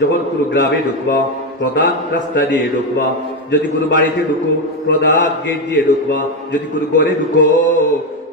যখন কোন গ্রামে ঢুকবা প্রধান রাস্তা দিয়ে ঢুকবা, যদি কোনো বাড়িতে ঢুকো প্রধান গেট দিয়ে ঢুকবা, যদি কোনো ঘরে ঢুকো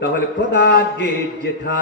তাহলে প্রধান গেট যেটা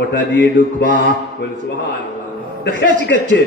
ওটা দিয়ে ঢুকবা। বলে সুবহানাল্লাহ, দেখে শিখাচ্ছে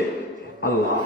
আল্লাহ।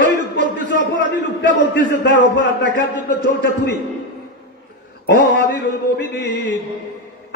ওই লোক বলতেছে, অপরাধী লোকটা বলতেছে তার অপরাধ দেখার জন্য চলছে তুই। ও আমিরুল মুমিনিন,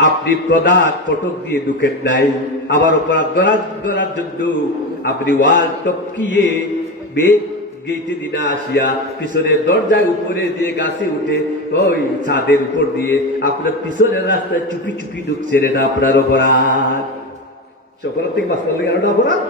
আপনি প্রধান ফটক দিয়ে ঢুকেন নাই, আমার অপরাধ ধরার জন্য আপনি ওয়াল টপকিয়ে গেটে দিনা আসিয়া পিছনের দরজায় উপরে দিয়ে গাছে উঠে ওই ছাদের উপর দিয়ে আপনার পিছনের রাস্তায় চুপি চুপি ঢুকছেন, এটা আপনার অপরাধ। অপরাধ থেকে বাঁচতে লাগে আরো অপরাধ।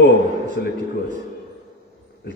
ও আসলে ঠিক আছে।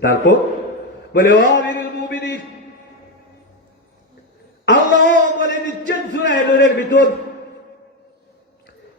তারপর বলে ও আমিরুল মুমিনিন, আল্লাহ বলে দিচ্ছেন সূরা নূরের ভিতর,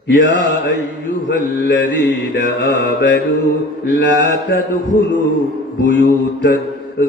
ইয়া আইয়ুহাল্লাযীনা আমানু লা তাদখুলু বুয়ুতান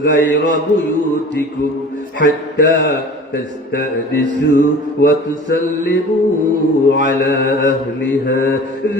গায়রা বুয়ুতিকুম হাত্তা তাস্তানিসু ওয়া তুসাল্লিমু আলা আহলিহা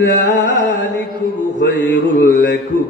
যালিকুম খায়রুল লাকুম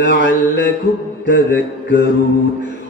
লাআল্লাকুম তাযাক্কারুন।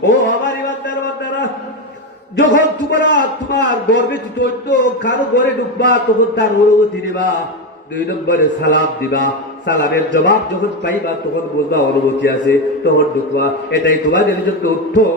ও আমার ইমানদার বান্দারা, যখন তোমরা তোমার গর্বে অন্য কারো ঘরে ঢুকবা তখন তার অনুমতি নেবা, 2 নম্বরে সালাম দিবা, সালামের জবাব যখন পাইবা তখন বুঝবা অনুমতি আছে, তখন ঢুকবা। এটাই তোমাদের জন্য উত্তম,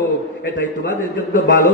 এটাই তোমাদের জন্য ভালো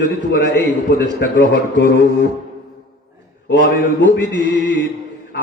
যদি তোমরা এই উপদেশটা গ্রহণ করো। ও আমিরুল মুমিনিন,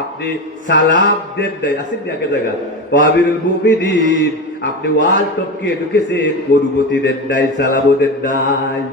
আপনি সালাম দেন নাই, আসেন আগে জায়গা। ও আমিরুল মুমিনিন, আপনি ওয়াল টপকে ঢুকেছেন, অনুমতি দেন নাই, সালামও দেন নাই।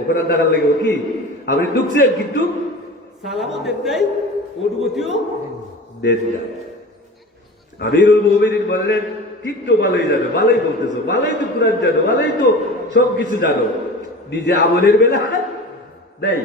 ওখানে দাঁড়ার লাগে কি আপনি ঢুকছেন কিন্তু সালামও দেন নাই, অনুমতিও দেন নাই। আমিরুল মুমিনিন বললেন, ঠিক তো ভালোই জানো, ভালোই বলতেছো, ভালোই তো কুরআন জানো, ভালোই তো সবকিছু জানো, নিজে আমলের বেলা নাই,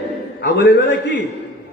আমলের বেলা কি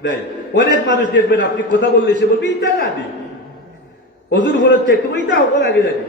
নাই। অনেক মানুষ দেখবেন আপনি কথা বললে সে বলবে ইটা জানি, অজুর ফরজ চাই তুমি ইটা হওয়ার আগে জানি,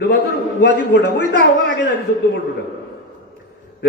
নমাজের ওয়াজিব ঘটা ওইটা হওয়ার আগে জানি, 14 ঘন্টা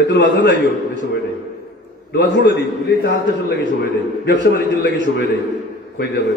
তোর মাঝে নাই, সময় নেই, নামাজ পড়ে দিই চাল চাষের লাগে সময় নেই, ব্যবসা বাণিজ্যের লাগে সময় নেই, হয়ে যাবে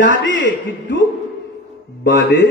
জানে কিন্তু মানে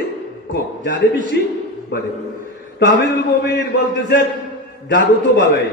কম, জানে বেশি মানে। তো আমিরুল মুমিনিন বলতেছেন, জানো তো বালাই,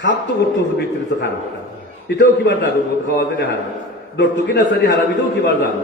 খাপ তো করতে ভিতরে তো খারাপ, এটাও কিবার জানো, খাওয়া জানে হারাম, নর্তকি নাচারি হারাম, এটাও কিবার জানো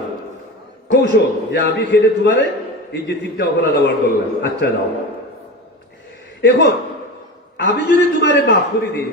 কৌশল, যে আমি খেলে তোমারে এই যে 3টা অপরাধ আমার করলাম, আচ্ছা দাও। এখন আমি যদি তোমারে মাফ করে দিই,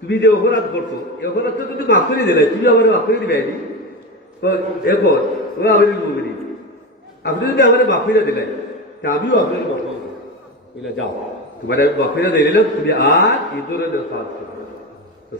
তুমি যে অপরাধ করছো এই অপরাধটা যদি মাফ করে দিলে, তুমি আমার মাফ করে দিবে। এখন আমিরুল মুমিনিন, আপনি যদি আমার মাফ করে দিলেন, আমিও আপনার মাফ করবো, যাও তোমার আমি মাফ করে দিয়ে দিলাম, তুমি আর এই ধরনের কাজ করবে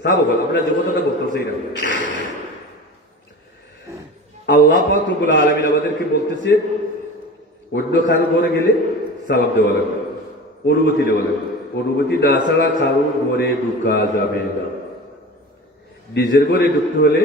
সাবো বল। আমরা যে কথাটা বলতেছি না, আল্লাহ পাক রব্বুল আলামিন আমাদেরকে বলতেছে, অন্য কারো ঘরে গেলে সালাম দেওয়া লাগবে, অনুমতি দেওয়া লাগবে, অনুমতি না ছাড়া কারো ঘরে ঢুকা যাবে না। নিজের ঘরে ঢুকতে হলে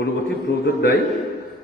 অনুমতির প্রয়োজন নাই,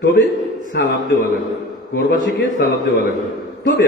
তবে সালাম দেওয়া লাগবে, ঘরবাসীকে সালাম দেওয়া লাগবে। তবে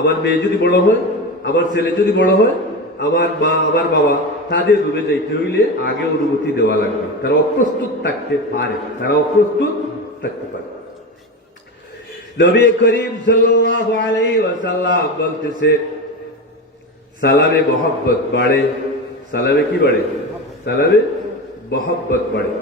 আমার মেয়ে যদি বড় হয়, আমার ছেলে যদি বড় হয়, আমার মা আমার বাবা, তাদের রুমে যাইতে হইলে আগে অনুমতি দেওয়া লাগবে। তারা অপ্রস্তুত থাকতে পারে, তারা অপ্রস্তুত থাকতে পারে। নবী করিম সাল্লাল্লাহু আলাইহি ওয়াসাল্লাম বলতেছে সালামে মোহাব্বত বাড়ে। সালামে কি বাড়ে? সালামে মোহাব্বত বাড়ে।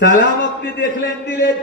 সালাম আপনি দেখলেন, দিলেন,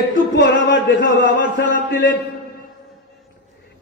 একটু পর আবার দেখা হলো, আবার সালাম দিলেন,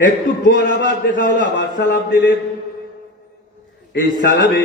একটু পর আবার দেখা হলো, আবার সালাম দিলেন। এই সালামে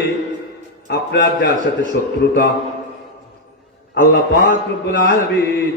আপনার যার সাথে শত্রুতা, আল্লাহ পাক রব্বুল আলামিন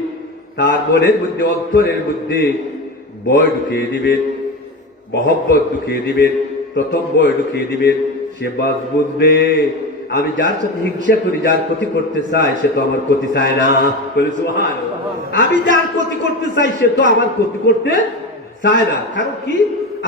তার মনের মধ্যে, অন্তরের মধ্যে ভয় ঢুকিয়ে দিবেন, মহব্বত ঢুকিয়ে দিবেন, প্রথম ভয় ঢুকিয়ে দিবেন। সে বাস বুঝবে আমি যার সাথে হিংসা করি, যার ক্ষতি করতে চাই, সে তো আমার ক্ষতি চায় না। বলে সুবহানাল্লাহ। আমি যার ক্ষতি করতে চাই, সে তো আমার ক্ষতি করতে চায় না। কারণ কি?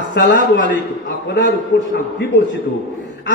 আসসালামু আলাইকুম, আপনার উপর শান্তি বর্ষিত হোক।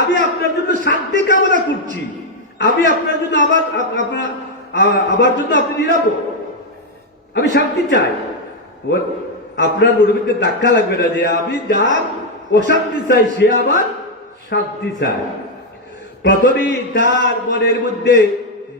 আমি আপনার জন্য শান্তি কামনা করছি, আমি আপনার জন্য আমার জন্য আপনি নিরাপদ, আমি শান্তি চাই। আপনার মনের মধ্যে ধাক্কা লাগবে না যে আমি যার অশান্তি চাই, সে আবার শান্তি চায়। প্রথমেই তার মনের মধ্যে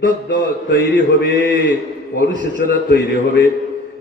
দ্বন্দ্ব তৈরি হবে, অনুশোচনা তৈরি হবে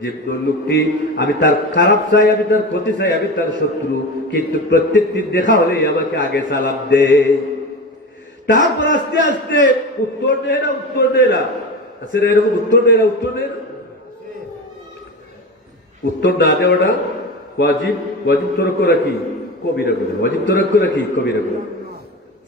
যে লোকটি, আমি তার খারাপ চাই, আমি তার ক্ষতি চাই, আমি তার শত্রু, কিন্তু প্রত্যেক দিন দেখা হলেই আমাকে আগে সালাম দে। তারপর আস্তে আস্তে উত্তর দেয় না, উত্তর দেয় না, আসলে এরকম উত্তর দেয় না, উত্তর দেয় না। উত্তর না দেওয়াটা ওয়াজিব। ওয়াজিব তরক করা কি? কবিরা গুনাহ। ওয়াজিব তরক করা কি? কবিরা গুনাহ।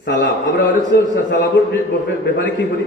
সালাম, আমরা অনেক সালামের ব্যাপারে কি করি?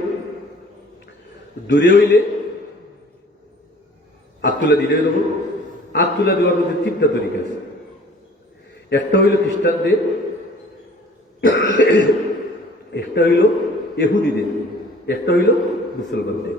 দূরে হইলে আত্তুলা দিলে এরকম, আত্তুলা দেওয়ার মধ্যে তিনটা তরিকা আছে। একটা হইল খ্রিস্টানদের, একটা হইল ইহুদিদের, একটা হইল মুসলমানদের।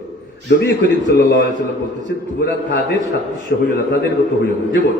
নবী করিম সাল্লাল্লাহু আলাইহি ওয়াসাল্লাম বলতেছেন, তোমরা তাদের সাদৃশ্য হইও না, তাদের মতো হইও না। যেমন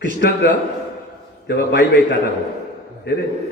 খ্রিস্টানরা যেমন বাই বাই টাটা হয়,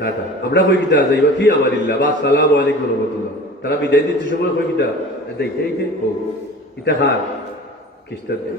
টাটা, আমরা হই কিতা যাইবা কি আমারিল্লাহ বা আসসালামু আলাইকুম ওয়া রাহমাতুল্লাহ, তারা বিদায় দিতে সময় হই কিতা দেখে ও ইটা হার খ্রিস্টানদের।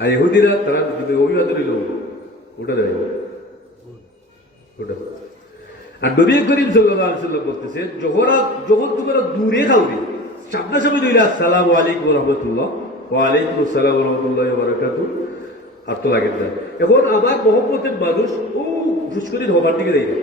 আর ইহুদিরা তারা যদি অভিবাদন হইল ওটা দেয় ওটা। আর নবী করিম সাল্লাল্লাহু আলাইহি ওয়াসাল্লাম বলতেছে, যখন তোমরা দূরে খাওনি, সামনাসামনি দিলে আসসালামু আলাইকুম ওয়া রাহমাতুল্লাহ, ওয়া আলাইকুম আসসালাম ওয়া রাহমাতুল্লাহি ওয়া বারাকাতুহু, আর তো লাগে না। এখন আমার মহব্বতের মানুষ ও ফুসকুরির হবার দিকে দেয় না,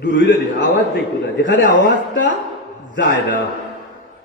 দূর হইলে নেই, আওয়াজ দেখতো না, যেখানে আওয়াজটা যায় না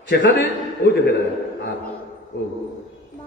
সেখানে ওই দেখে না। আর ও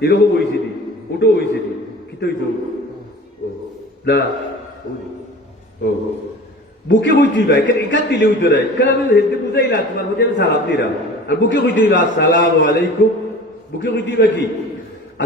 এরকম হয়েছে নি, ওটাও হয়েছে নি, কিন্তু হইতো না, ও বুকে হইতেই ভাই, এখান দিলে হইতো না, কারণ আমি হেঁটে বুঝাইলাম তোমার মধ্যে আমি সালাম দিলাম, আর বুকে হইতেই বা আসসালামু আলাইকুম, বুকে হইতেই বা কি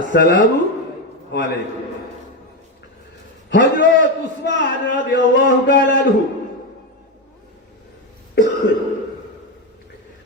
আসসালামু আলাইকুম। হযরত উসমান রাদিয়াল্লাহু তাআলা আনহু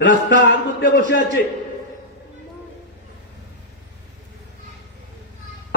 রাস্তার মধ্যে বসে আছে,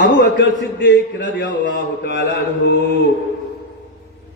আবু বকর সিদ্দিক রাদিয়াল্লাহু তাআলা আনহু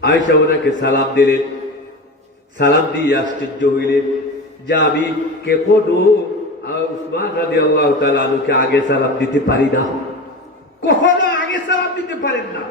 আয়েশা ওনাকে সালাম দিলেন। সালাম দিয়ে আশ্চর্য হইলেন যে আমি কে কোনো উসমান রাদিয়াল্লাহু তাআলা আনহুকে আগে সালাম দিতে পারি না, কখনো আগে সালাম দিতে পারেন না,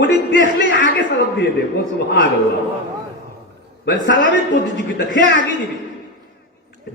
উনি দেখলেই আগে সালাম দিয়ে দেব। সুবহানাল্লাহ। মানে সালামের প্রতিযোগিতা, খেয়ে আগে দিবি।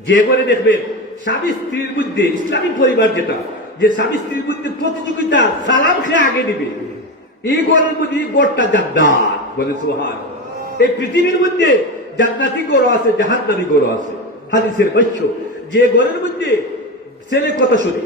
যে করে দেখবেন স্বামী স্ত্রীর মধ্যে, ইসলামিক পরিবার যেটা, যে স্বামী স্ত্রীর মধ্যে প্রতিযোগিতা, সালাম খেয়ে আগে দিবে, এই গড়ের মধ্যে গড়টা জান্নাত। বলে সুবহানাল্লাহ। এই পৃথিবীর মধ্যে জান্নাতি গড় আছে, জাহান্নামী গড় আছে। হাদিসের বাক্য, যে গড়ের মধ্যে ছেলে কথা শুনে,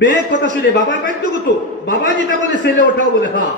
মেয়ে কথা শুনে, বাবার বাধ্যগত, বাবা যেটা বলে ছেলে ওটাও বলে হ্যাঁ,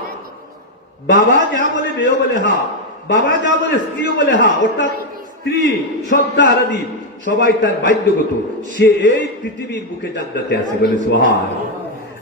বাবা যা বলে মেয়েও বলে হ্যাঁ, বাবা যা বলে স্ত্রীও বলে হ্যাঁ, অর্থাৎ স্ত্রী সন্তান আদি সবাই তার বাধ্যগত, সে এই পৃথিবীর বুকে জান্নাতে আছে। বলে সুবহানাল্লাহ।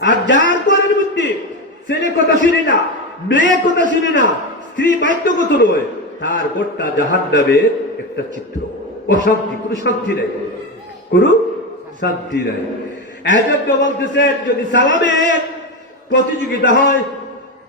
আর যার ঘরের মধ্যে ছেলে কথা শুনে না, মেয়ে কথা শুনে না, স্ত্রী বাধ্যগত নয়, তার গোটা জাহান্নামের একটা চিত্র, অশান্তি, কোনো শান্তি নাই, কোনো শান্তি নাই। এজন্য বলতেছেন, যদি সালামের প্রতিযোগিতা হয়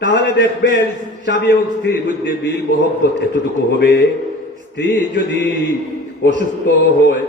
তাহলে দেখবেন স্বামী এবং স্ত্রীর মধ্যে মিল মহব্বত এতটুকু হবে। স্ত্রী যদি অসুস্থ হয়,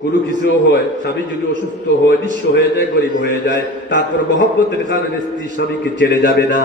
কোনো কিছু হয়, স্বামী যদি অসুস্থ হয়, নিঃস্ব হয়ে যায়, গরিব হয়ে যায়, তারপর মহব্বতের কারণে স্ত্রী স্বামীকে ছেড়ে যাবে না,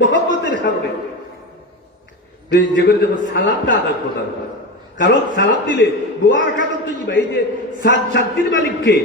মহব্বতের কারণে। যেগুলো যেমন সালামটা আদান প্রদান হয়, কারণ সালাম দিলে দোয়ার কারণ তো কি ভাই, যে শান্তির মালিককে,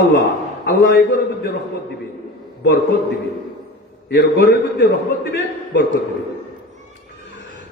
আল্লাহ আল্লাহ এই ঘরের মধ্যে রহমত দিবে, বরকত দিবে, এর ঘরের মধ্যে রহমত দিবে, বরকত দিবে।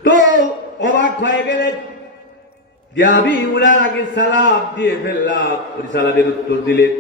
তো অবাক হয়ে গেলেন যে আমি উনার আগে সালাম দিয়ে ফেললাম, উনি সালামের উত্তর দিলেন।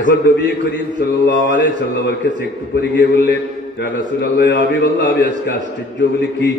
এখন নবী করিম সাল্লাল্লাহু আলাইহি সাল্লামের কাছে একটু পরে গিয়ে বললেন, ইয়া রাসূলুল্লাহ, আমি বললাম আমি আজকে আশ্চর্য। বলি কি?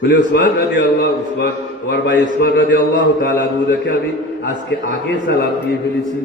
বলে উসমান রাদিয়াল্লাহু উসমান, আমার ভাই উসমান রাদিয়াল্লাহু তাআলা আনহুকে আমি আজকে আগে সালাম দিয়ে ফেলেছি,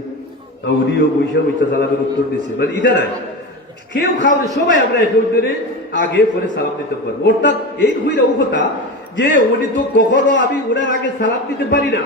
উনিও বৈশা বৈশা সালামের উত্তর দিয়েছে। মানে এটা নাই, কেউ খাওয়া সবাই আমরা এখন ধরে আগে পরে সালাম দিতে পারবো। অর্থাৎ এই হইল ও কথা যে উনি তো কখনো আমি ওনার আগে সালাম দিতে পারি না,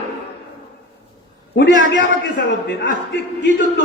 উনি আগে আমাকে সালাম দিন। আজকে কি জন্য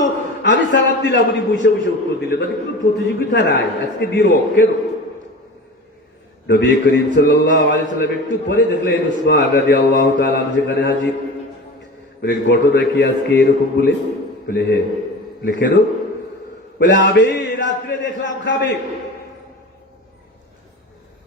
আমি সালাম দিলাম, উনি বসে বসে উত্তর দিলেন? মানে কোনো প্রতিযোগিতা নাই, আজকে দিল কেন? নবী করিম সাল্লাল্লাহু আলাইহি সাল্লাম একটু পরে দেখলেন উসমান রাদিয়াল্লাহু তাআলা সেখানে হাজির। বলে ঘটনা কি আজকে এরকম? বলে বলে হ্যাঁ। বলে কেন? বলে আমি রাত্রে দেখলাম খাবে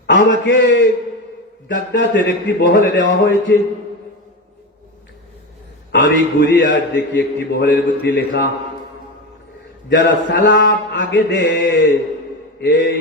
আমাকে জান্নাতের একটি মহলে নেওয়া হয়েছে। আমি ঘুরি আর দেখি একটি মহলের মধ্যে লেখা, যারা সালাম আগে দেয় এই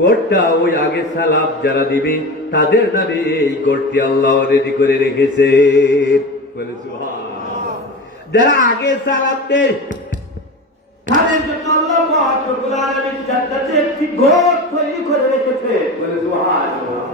গড়টা, ওই আগে সালাম যারা দিবে তাদের নামে এই গড়টি আল্লাহ রেডি করে রেখেছে। বলে সুবহানাল্লাহ। যারা আগে সালাম দেয় তাদের জন্য আল্লাহ পাক রব্বুল আলামিন জান্নাতে একটি ঘর তৈরি করে রেখেছে। বলে সুবহানাল্লাহ।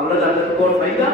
আমরা জান্নাতে ঘর পাই না?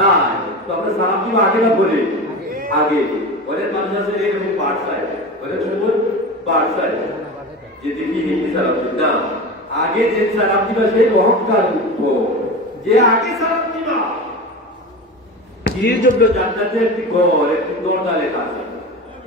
হ্যাঁ। তো আমরা সালাম দিব আগে না বলে? আগে। ওদের মানুষ আছে এরকম পাঠশায়, ওদের সময় পাঠশায় যে দেখি হিন্দি সালাম না, আগে যে সালাম দিবা সেই অহংকার মুক্ত, যে আগে সালাম দিবা এর জন্য জান্নাতে একটি ঘর, একটি দরজা লেখা আছে।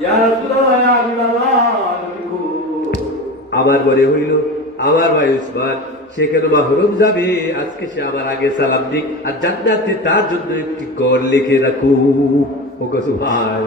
ইয়া রাসূলুল্লাহ, ইয়া হাবিবাল্লাহ, আমার মনে হইল আমার ভাই উসমান সে কেন মাহরুম যাবে, আজকে সে আমার আগে সালাম দিক আর জান্নাতে তার জন্য একটি ঘর লিখে রাখুক। ভাই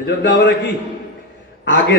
এজন্য আমরা কি আগে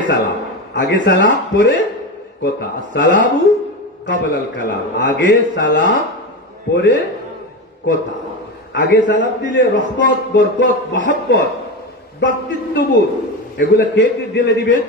সালাম পরে কথা। সালামু কাবলাল কালাম, আগে সালাম পরে কথা। আগে সালাম দিলে রহমত, বরকত, মহব্বত, ভ্রাতৃত্ববোধ এগুলা কে ঢেলে দিবেন?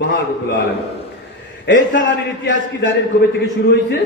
মহান রব্বুল আলামিন। এই সালামের ইতিহাস কি জানেন কবে থেকে শুরু হয়েছে?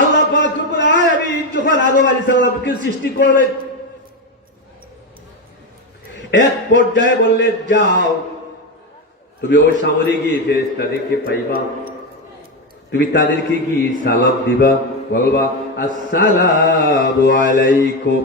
আল্লাহ পাক রব্বুল আলামিন যখন আদম আলাইহিস সালামকে সৃষ্টি করলেন, এক পর্যায়ে বললেন যাও তুমি ওর সামনে গিয়ে ফেরেশতাদেরকে পাইবা, তুমি তাদেরকে কি সালাম দিবা, বলবা আসসালামু আলাইকুম,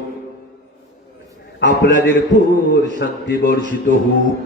আপনাদের উপর শান্তি বর্ষিত হোক।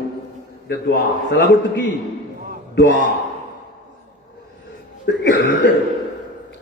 দোয়া। সালাম অর্থ কি? দোয়া।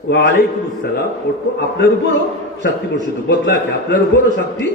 ওয়ালাইকুম আসসালাম অর্থ আপনার উপরও শান্তি বর্ষিত, বদলাকে আপনার উপরও শান্তি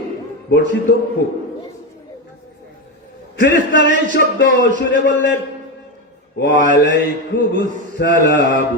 বর্ষিত হোক। ফেরেশতারা এই শব্দ শুনে বললেন ওয়ালাইকুম আসসালাম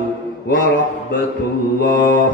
ওয়া রাহমাতুল্লাহ,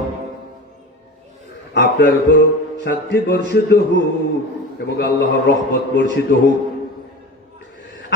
আপনার উপর শান্তি বর্ষিত হোক এবং আল্লাহর রহমত বর্ষিত হোক।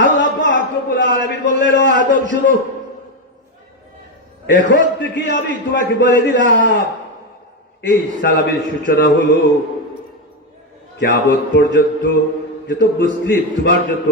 আল্লাহ পাক রব্বুল আলামিন বললেন ও আদম শুনো, এখন থেকে আমি তোমাকে বলে দিলাম এই সালামের সূচনা হলো কিয়ামত পর্যন্ত যত মুসলিম তোমার যত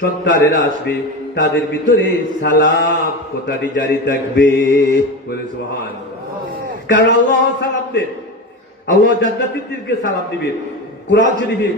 সন্তানেরা আসবে তাদের ভিতরে সালাম কথাটি জারি থাকবে। বলে সুবহানাল্লাহ। কারণ আল্লাহ সালাম দেন, আল্লাহ জান্নাতীদেরকে সালাম দিবেন। কোরআন শরীফে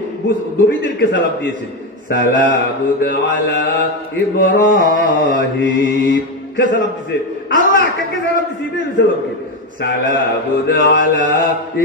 নবীদেরকে সালাম দিয়েছেন, সালামুন আলা ইব্রাহিম। কে সালাম দিয়েছে? আল্লাহ। কাকে সালাম দিয়েছে? ইব্রাহিম সালামকে। সালামুন আলা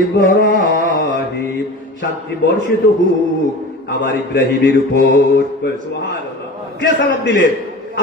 ইব্রাহিম, শান্তি বর্ষিত হোক আমার ইব্রাহিমের উপর। সুবহানাল্লাহ। কে সালাম দিলেন?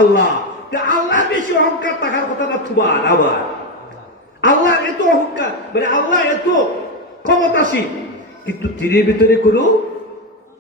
আল্লাহ। আল্লাহ বেশি অহংকার থাকার কথা না তোমার আমার? আল্লাহ এত অহংকার, মানে আল্লাহ এত ক্ষমতাশীল, কিন্তু তিনি ভিতরে কোনো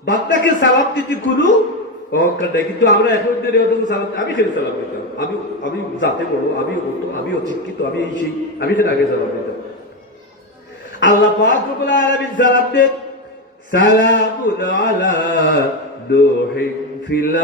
বান্দাকে সালাম দিতে কোনো অহংকার নাই। কিন্তু আমরা এখন সালাম, আমি সেটা সালাম দিতাম, আমি যাতে বড়, আমি অশিক্ষিত, আমি এই সেই, আমি সেটা আগে সালাম দিতাম। আল্লাহ পাক রব্বুল আলামিন সালাম দেন, সালামুন আলা নূহিন ফিল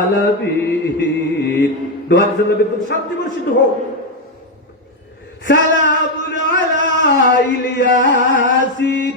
আলামিন, নূহ আলাইহিস সালামের উপর শান্তি বর্ষিত হোক। সালামুন আলা ইলিয়াসিন,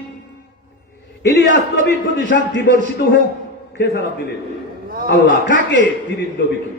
ইলিয়াস নবীর প্রতি শান্তি বর্ষিত হোক। কে সালাম দিলেন? আল্লাহ। কাকে? তিনি নবীকে।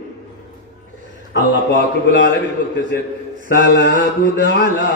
আল্লাহ পাক রব্বুল আলামিন বলতেছেন সালামুন আলা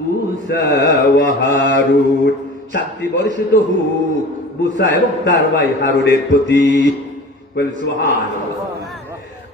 মুসা ওয়া হারুন, শান্তি বর্ষিত হোক মুসা এবং তার ভাই হারুনের প্রতি। বলেন সুবহানাল্লাহ।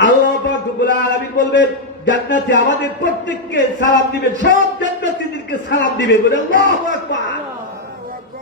আল্লাহ পাক রব্বুল আলামিন বলবেন জান্নাতে আমাদের প্রত্যেককে সালাম দিবেন, সব জান্নাতীদেরকে সালাম দিবেন। বলে আল্লাহু আকবার।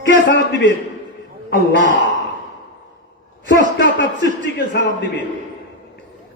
কে সালাম দিবেন? আল্লাহ। স্রষ্টা তার সৃষ্টিকে সালাম দিবেন।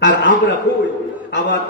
আর আমরা কই? আমার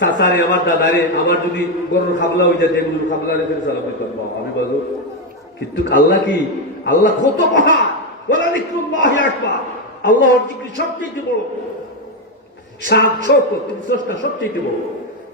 চাচারে, আমার দাদারে, আমার যদি গরুর খাবলা হয়ে যায়, গরুর খাবলা রেখে সালাম দিতাম, আমি বলবো। কিন্তু আল্লাহ কি? আল্লাহ কত মহান! ওয়ালা যিকরুল্লাহি আকবার। আল্লাহর জিকির সবচেয়ে বড়। সাত ছোট, তিনি স্রষ্টা সবচেয়ে বড়।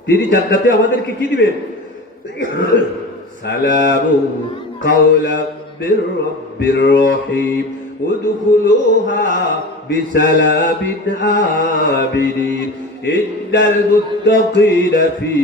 তিনি জান্নাতে আমাদেরকে কি দিবেন? সালামু কাওলাম মির রাব্বির রহিম উদখুলুহা বিসালামিন আমিনিন ইন্নাল মুত্তাকিনা ফি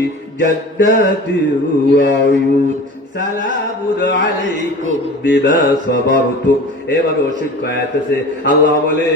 জান্নাতিন ওয়া উয়ুন সালামুন আলাইকুম বিমা সাবারতুম। এভাবে অসংখ্য আয়াত আছে। আল্লাহ বলে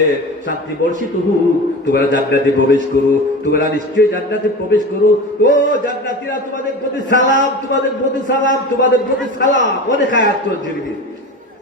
শান্তি বর্ষিত হোক, তোমরা জান্নাতে প্রবেশ করো, তোমরা নিশ্চয়ই জান্নাতে প্রবেশ করো। ও জান্নাতীরা, তোমাদের প্রতি সালাম, তোমাদের প্রতি সালাম, তোমাদের প্রতি সালাম। অনেক আয়াত জড়িয়ে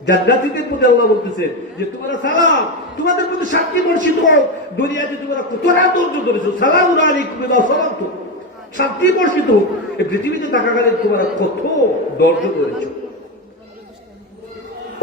জান্নাতীদের প্রতি আল্লাহ বলতেছেন যে তোমরা সালাম, তোমাদের প্রতি শান্তি বর্ষিত হোক। দুনিয়াতে তোমরা কতটা ধৈর্য ধরেছো, সালামুন আলাইকুম বিমা সাবারতুম, শান্তি বর্ষিত হোক। এই পৃথিবীতে থাকাকালীন তোমরা কত ধৈর্য ধরেছো,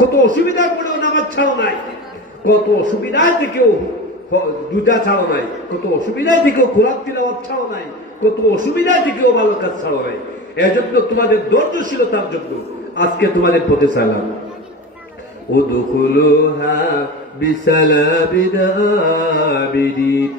কত অসুবিধার পরেও নামাজ ছাড়ো নাই, কত অসুবিধায় থেকেও দুটা ছাড়ো নাই, কত অসুবিধায় থেকেও কোরআন তিলাওয়াত ছাড়ো নাই, কত অসুবিধায় থেকেও ভালো কাজ ছাড়ো নাই। এজন্য তোমাদের ধৈর্যশীলতার জন্য আজকে তোমাদের প্রতি সালাম। উদখুলুহা বিসালামিন আমিনিন,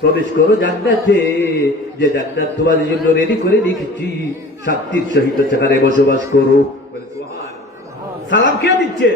প্রবেশ করো জান্নাতে, যে জান্নাত তোমাদের জন্য রেডি করে রেখেছি, শান্তির সহিত সেখানে বসবাস করো। সালাম কে দিচ্ছে?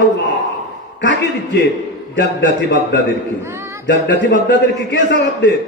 আল্লাহ। কাকে দিচ্ছে? জান্নাতি বান্দাদেরকে। জান্নাতি বান্দাদেরকে কে সালাম দেন?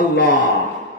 আল্লাহ।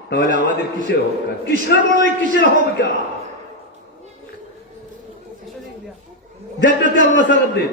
তাহলে আমাদের কিসের অহংকার, কিসের বড়ই, কিসের অহংকার? জান্নাতে আল্লাহ সালাম দেন,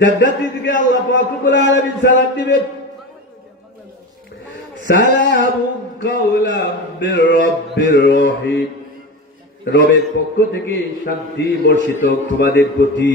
জান্নাতীদেরকে আল্লাহ পাক রব্বুল আলামিন সালাম দিবেন। সালামুন কাওলাম মির রাব্বির রহিম, রবের পক্ষ থেকে শান্তি বর্ষিত তোমাদের প্রতি।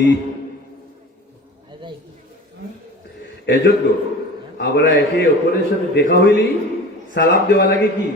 এজন্য আমরা একে অপরের সাথে দেখা হইলেই সালাম দেওয়া লাগে। কি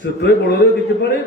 ছোট বড়দেরও দিতে পারে,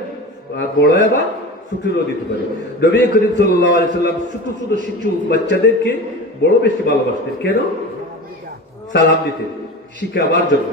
আর বড় আবার ছোটরও দিতে পারে। নবী করিম সাল্লাল্লাহু আলাইহি সাল্লাম ছোট ছোট শিশু বাচ্চাদেরকে বড় বেশি ভালোবাসতেন। কেন? সালাম দিতে শিখাবার জন্য।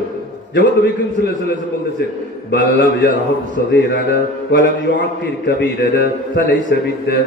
যেমন নবী করিম সাল্লাল্লাহু আলাইহি ওয়াসাল্লাম বলতেছেন বাল্লাম ইয়ারহাম সগীরানা ওয়া লাম ইউআক্কির কাবীরানা ফালাইসা মিন্না।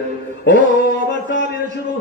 ও আমার সাহাবীরা শুনো,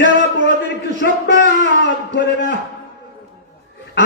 যারা বড়দেরকে সম্মান করে না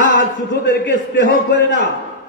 আর ছোটদেরকে স্নেহ করে না,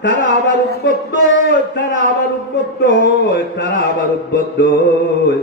তারা আমার উম্মত নয়, তারা আমার উম্মত নয়, তারা আমার উম্মত নয়।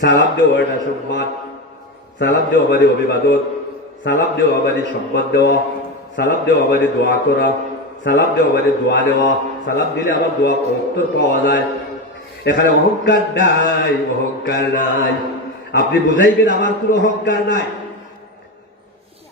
সালাম দেওয়া এটা সম্মান, সালাম দেওয়া মানে অভিবাদন, সালাম দেওয়া মানে সম্মান দেওয়া, সালাম দেওয়া মানে দোয়া করা, সালাম দেওয়া মানে দোয়া নেওয়া। সালাম দিলে আবার দোয়া উত্তর পাওয়া যায়। এখানে অহংকার নাই, অহংকার নাই। আপনি বুঝাইবেন আমার কোনো অহংকার নাই,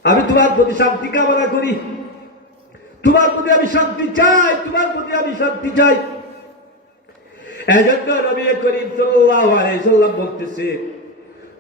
আমি তোমার প্রতি শান্তি কামনা করি, তোমার প্রতি আমি শান্তি চাই, তোমার প্রতি আমি শান্তি চাই। এজন্য নবী করিম সাল্লাল্লাহু আলাইহি সাল্লাম বলতেছে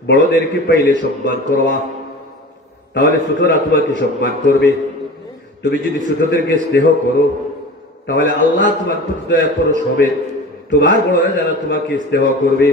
বড়দেরকে পাইলে সম্মান করবা, তাহলে ছোটরা তোমাকে সম্মান করবে। তুমি যদি ছোটদেরকে স্নেহ করো, তাহলে আল্লাহ তোমার প্রতি দয়া পরশ হবে, তোমার বড়রা যারা তোমাকে স্নেহ করবে।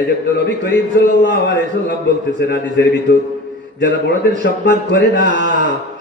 এজন্য নবী করিম সাল্লাল্লাহু আলাইহি সাল্লাম বলতেছেন হাদিসের ভিতর, যারা বড়দের সম্মান করে না,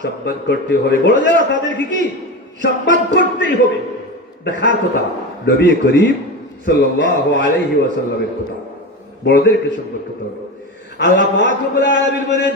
সম্মান করতে হবে। বড় যারা তাদেরকে কি সম্মান করতেই হবে। দেখার কথা নবী করিম সাল্লাল্লাহু আলাইহি ওয়াসাল্লামের কথা, বড়দেরকে সম্মান করতে হবে। আল্লাহ পাক রব্বুল আলামিন বলেন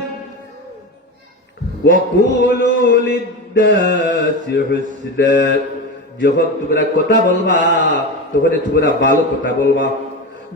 ওয়াকুলু লিন-নাসি হুসনা, যখন তোমরা কথা বলবা তখন তোমরা ভালো কথা বলবা।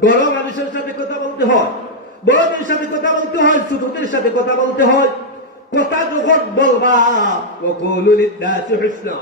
বড় মানুষের সাথে কথা বলতে হয়, বড়দের সাথে কথা বলতে হয়, ছোটদের সাথে কথা বলতে হয়। কথা যখন বলবা ওয়াকুলু লিন-নাসি হুসনা,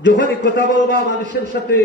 যখনই কথা বলবা মানুষের সাথে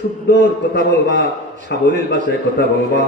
সুন্দর কথা বলবা, সাবলীল ভাষায় কথা বলবা।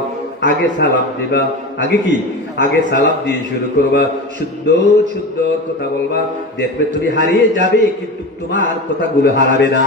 আগে সালাম দিবা, আগে কি, আগে সালাম দিয়ে শুরু করবা, সুন্দর সুন্দর কথা বলবা, দেখবে তুমি হারিয়ে যাবে কিন্তু তোমার কথাগুলো হারাবে না।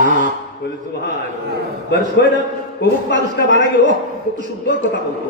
বলে সুবহানাল্লাহ। মানুষ কয় না অমুক মানুষটা মারা গেল, কত সুন্দর কথা বলতো,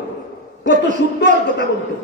কত সুন্দর কথা বলতো,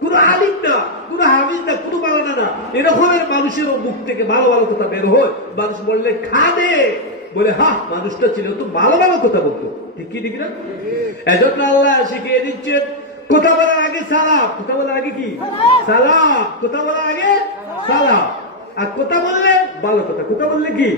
কোন আলিম না, কোন হাফিজ না, কোন মাওলানা না, এরকমের মানুষের মুখ থেকে ভালো ভালো কথা বের হয়। মানুষ বললে খাদে, বলে হ্যাঁ মানুষটা ছিল তো ভালো ভালো কথা বলতো, ঠিক কি ঠিক না? এজন্য আল্লাহ শিখিয়ে দিচ্ছেন কথা বলার আগে সালাম, কথা বলার আগে কি সালাম, কথা বলার আগে সালাম, আর কথা বললে ভালো কথা, কথা বললে কি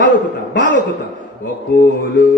ভালো কথা, ভালো কথা। ওয়াকুলু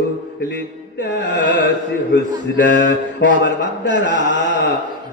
লিন্নাসি হুসনা, ও আমার বান্দারা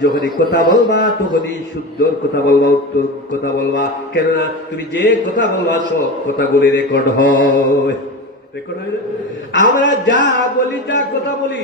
যখনই কথা বলবা তখনই সুন্দর কথা বলবা, উত্তম কথা বলবা, কেননা তুমি যে কথা বলবা সব কথাগুলি রেকর্ড হয়, রেকর্ড হয় না? আমরা যা বলি, যা কথা বলি,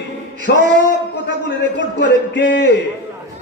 সব কথাগুলি রেকর্ড করেন কে?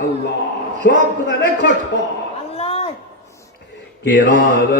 আল্লাহ। সব কথা রেকর্ড হয়। কিরামান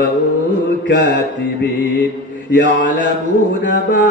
কাতিবিন ইয়ালামুনা মা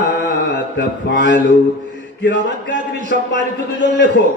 তাফআলুন, কিরামান কাতিবিন সম্মানিত দুজন লেখক,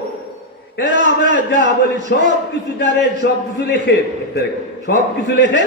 এরা আমরা যা বলি সব কিছু জানে, সব কিছু লেখে, সব কিছু লেখে,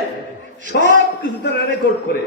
সব কিছু তারা রেকর্ড করে।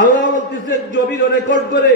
আল্লাহ বলতেছেন জমিনও রেকর্ড করে,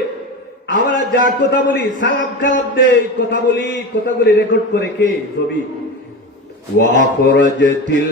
আমরা যা কথা বলি, সালাম কালাম দেই, কথা বলি, কথাগুলি রেকর্ড করে কে? জমিন। ওয়াখরাজাতিল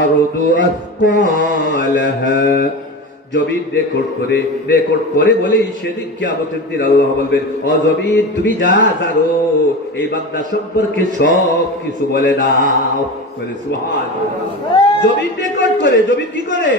আরদু আসকালাহা, জমিন রেকর্ড করে, রেকর্ড করে বলেই সেদিন কিয়ামতের দিন আল্লাহ বলবেন, ও জমিন তুমি যা জানো এই বান্দা সম্পর্কে সব কিছু বলে দাও। বলে সুবহানাল্লাহ। জমিন রেকর্ড করে, জমিন কি করে?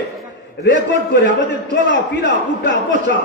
রেকর্ড করে আমাদের চলা ফিরা, উঠা বসা,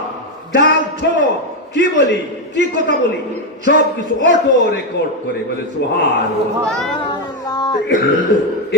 জাল ছড়ো, কি বলি, কি কথা বলি, সব কিছু অটো রেকর্ড করে। বলে সুবহানাল্লাহ।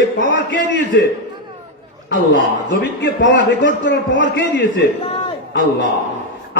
এ পাওয়ার কে দিয়েছে? আল্লাহ। জমিনকে পাওয়ার, রেকর্ড করার পাওয়ার কে দিয়েছে? আল্লাহ।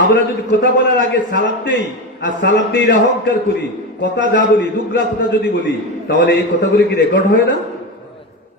আমরা যদি কথা বলার আগে সালাম দেই, আর সালাম দিয়ে অহংকার করি, কথা যা বলি, দুগরা কথা যদি বলি, তাহলে এই কথাগুলি কি রেকর্ড হয় না?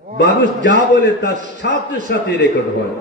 মানুষ যা বলে তার সাথে সাথে রেকর্ড হয়।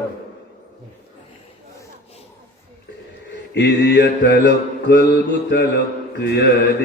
إذ يتلقى المتلقيان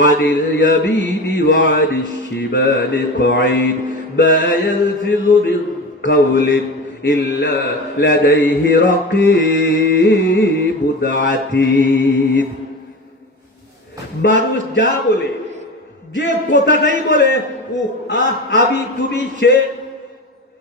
عن اليمين وعن الشمال قعيد ما يلفظ من قول إلا لديه رقيب عتيد। মানুষ যা বলে, যে কথাটাই বলে, ও আহ আমি তুমি সে,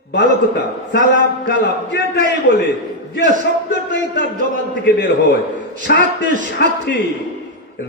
ভালো কথা, সালাম কালাম, যেটাই বলে, যে শব্দটাই তার জবান থেকে বের হয়, সাথে সাথে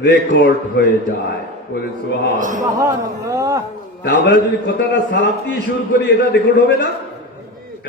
রেকর্ড হয়ে যায়। বলে সুবহানাল্লাহ। আমরা যদি কথাটা সালাম দিয়ে শুরু করি, এটা রেকর্ড হবে না?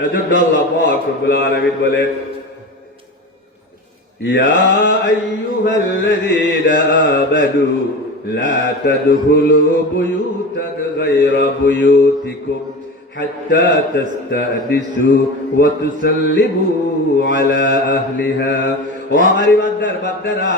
এজন্য আল্লাহ পাক রব্বুল আলামিন বলেন, ইয়া আইয়ুহাল্লাযীনা আমানু লা তাদখুলু বুয়ুতান গায়রা বুয়ুতিকুম হাত্তা তাস্তানিসু ওয়া তুসাল্লিমু আলা আহলিহা। ও আমার ইমানদার বান্দারা,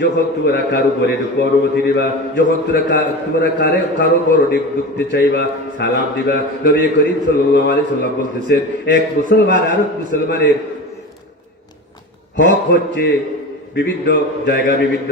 যখন তোমরা কারো ঘরে অনুমতি দিবা, যখন তোমরা কারো ঘরে ঢুকতে চাইবা, সালাম দিবা। নবী করিম সাল্লাল্লাহু আলাইহি সাল্লাম বলতেছেন, এক মুসলমান আর এক মুসলমানের হক হচ্ছে বিভিন্ন জায়গা, বিভিন্ন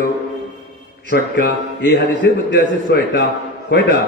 সংখ্যা। এই হাদিসের মধ্যে আছে 6টা। কয়টা?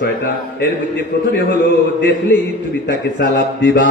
6টা। এর মধ্যে প্রথমে হলো দেখলেই তুমি তাকে সালাম দিবা।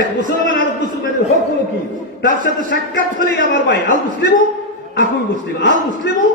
এক মুসলমান আর মুসলমানের হক হলো কি? তার সাথে সাক্ষাৎ হলেই আমার ভাই, আল মুসলিমু আকুল মুসলিম, আল মুসলিমু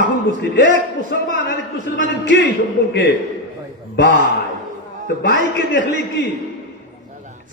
আকুল মুসলিম। এক মুসলমান আর এক মুসলমানের কি সম্পর্কে? ভাই। তো ভাইকে দেখলেই কি?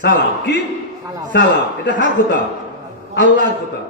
সালাম। কি সালাম? এটা কার কথা? আল্লাহর কথা,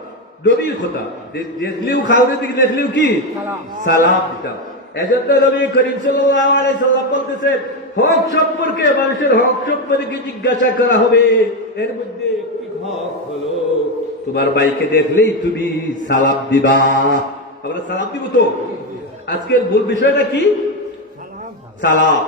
নবীর কথা। দেখলেও খাওয়ার দিকে দেখলেও কি সালাম দিতাম। এজন্য নবী করিম সাল্লাল্লাহু আলাইহি সাল্লাম বলতেছেন, হক সম্পর্কে, মানুষের হক সম্পর্কে জিজ্ঞাসা করা হবে। এর মধ্যে একটি হক হলো তোমার ভাইকে দেখলেই তুমি সালাম দিবা। আমরা সালাম দিব তো? আজকের মূল বিষয়টা কি? সালাম।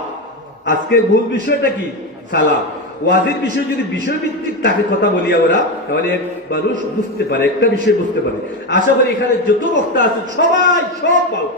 আজকের মূল বিষয়টা কি? সালাম। ওয়াজিব বিষয় যদি বিষয়ভিত্তিক তাকে কথা বলি আমরা, তাহলে এক মানুষ বুঝতে পারে, একটা বিষয় বুঝতে পারে। আশা করি এখানে যত বক্তা আছেন সবাই সব ভালো,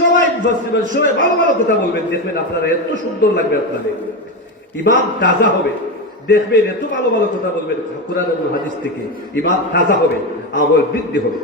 সবাই সবাই ভালো ভালো কথা বলবেন। দেখবেন আপনারা এত সুন্দর লাগবে, আপনাদের ইমান তাজা হবে। দেখবেন এত ভালো ভালো কথা বলবেন কোরআন এবং হাদিস থেকে, ইমান তাজা হবে, আমল বৃদ্ধি হবে।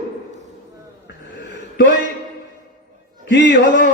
তো কি হলো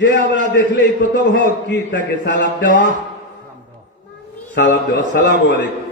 যে আমরা দেখলেই প্রথম হক কি তাকে সালাম দেওয়া, সালাম দেওয়া, সালাম আলাইকুম।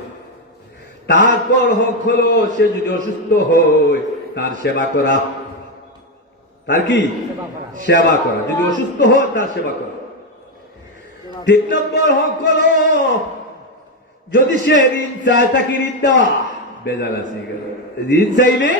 তারপর হক হলো সে যদি অসুস্থ হয় তার সেবা করা, তার কি সেবা করা, যদি অসুস্থ হয় তার সেবা করা। 3 নম্বর হক হলো যদি সে ঋণ চায় তাকে ঋণ দেওয়া, বেজাল আছে ঋণ চাইলে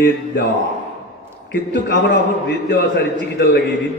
ঋণ দেওয়া। কিন্তু আমরা এখন ঋণ দেওয়া ছাড়ি চিকিৎসা লাগে, ঋণ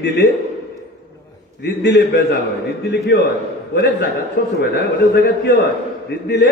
দিলে বেজাল হয়। ঋণ দিলে কি হয় অনেক জায়গা, সবসময় না, অনেক জায়গা কি হয় ঋণ দিলে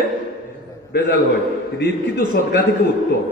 বেজাল হয়। ঋণ কিন্তু সদকা থেকে উত্তম,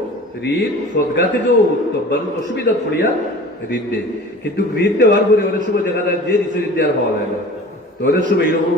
ঋণ সদকা থেকেও উত্তম, কারণ অসুবিধা পড়িয়া ঋণ দেয়। কিন্তু ঋণ দেওয়ার পরে অনেক সময় দেখা যায় যে নিচে ঋণ দেওয়ার হওয়া যায় না, তো অনেক সময় এইরকম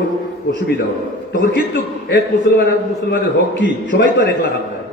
অসুবিধা হয়। তখন কিন্তু এক মুসলমান আর মুসলমানের হক কি, সবাই তো আর একলা হাত দেয়।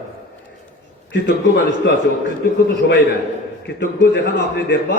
কৃতজ্ঞ মানুষ তো আছে, কৃতজ্ঞ তো সবাই নাই। কৃতজ্ঞ যেখানে আপনি দেখবা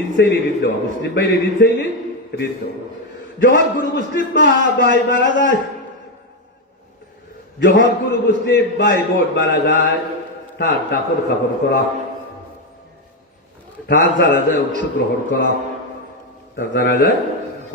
ঋণ চাইলে ঋণ দেওয়া, মুসলিম ভাইরে ঋণ চাইলে ঋণ দেওয়া। যখন কোন মুসলিম ভাই মারা যায়, যখন কোন মুসলিম ভাই বোন মারা যায় তার দাফন কাফন করা, তার জানাজায় অংশগ্রহণ করা, তার জানাজায়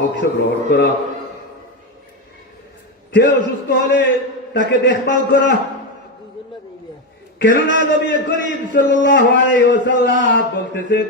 অংশগ্রহণ করা। কেউ অসুস্থ হলে তাকে দেখভাল করা। কেননা নবী করিম সাল্লাল্লাহু আলাইহি ওয়াসাল্লাম বলতেছেন,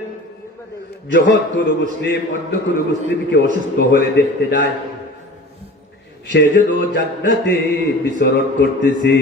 যখন কোন মুসলিম অন্য কোন মুসলিমকে অসুস্থ হলে দেখতে যায় সে যেন জান্নাতে বিচরণ করতেছে,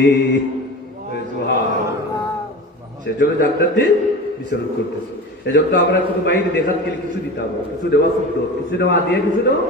সে যেন জান্নাতে বিচরণ করতেছে। এজন্য আমরা কোনো বাইরে দেখাত গেলে কিছু দিতাম না, কিছু দেওয়া শুদ্ধ, কিছু দেওয়া দিয়ে কিছু দেওয়া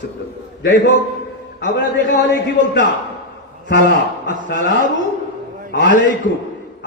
শুদ্ধ। যাই হোক, আমরা দেখা হলে কি বলতাম, সালাম, আসসালামু আলাইকুম,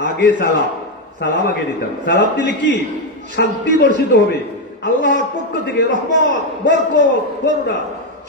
আগে সালাম, সালাম আগে দিতাম। সালাম দিলে কি শান্তি বর্ষিত হবে, আল্লাহর পক্ষ থেকে রহমত, বরকত, করুণা,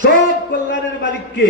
সব কল্যাণের মালিককে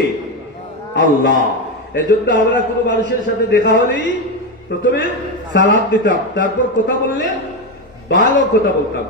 আল্লাহ। এজন্য আমরা কোনো মানুষের সাথে দেখা হলেই প্রথমে সালাম দিতাম, তারপর কথা বললে ভালো কথা বলতাম।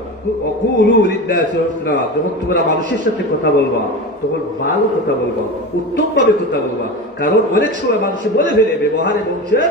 যখন তোমরা মানুষের সাথে কথা বলবা তখন ভালো কথা বলবা, উত্তম ভাবে কথা বলবা। কারণ অনেক সময় মানুষে বলে ফেলে ব্যবহারে বংশের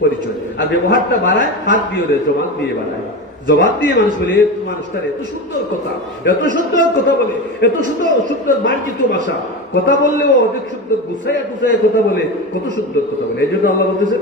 পরিচয়, আর ব্যবহারটা বাড়ায় হাত দিয়ে জবান দিয়ে বাড়ায়। জবান দিয়ে মানুষ বলে মানুষটার এত সুন্দর কথা, এত সুন্দর কথা বলে, এত সুন্দর সুন্দর মার্জিত ভাষা, কথা বললেও অনেক সুন্দর গুছাইয়া গুছাইয়া কথা বলে, কত সুন্দর কথা বলে। এই জন্য আল্লাহ বলতেছে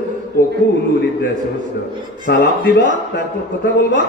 সালাম দিবা, তারপর কথা বলবা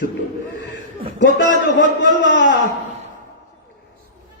সুন্দর কথা। যখন বলবা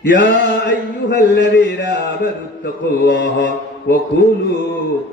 ইয়া আইয়ুহাল্লাযীনা আমানুত্তাকুল্লাহা ওয়া কুলু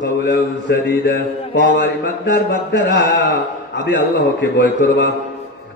কাওলান সাদীদা, আমার ইমানদার বান্দারা আমি আল্লাহকে ভয় করবা,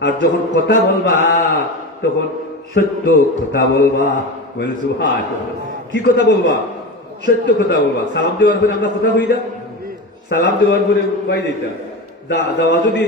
আর যখন কথা বলবা তখন সত্য কথা বলবা। বলে সুবহানাল্লাহ, কি কথা বলবা? সত্য কথা বলবা। সালাম দেওয়ার পরে আমরা কথা হই না, সালাম দেওয়ার পরে কয় দিতা যাওয়া যদি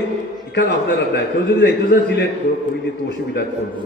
এখানে আপনারা নাই, কেউ যদি যাইতো যা সিলেক্ট কই দিত অসুবিধা করবো,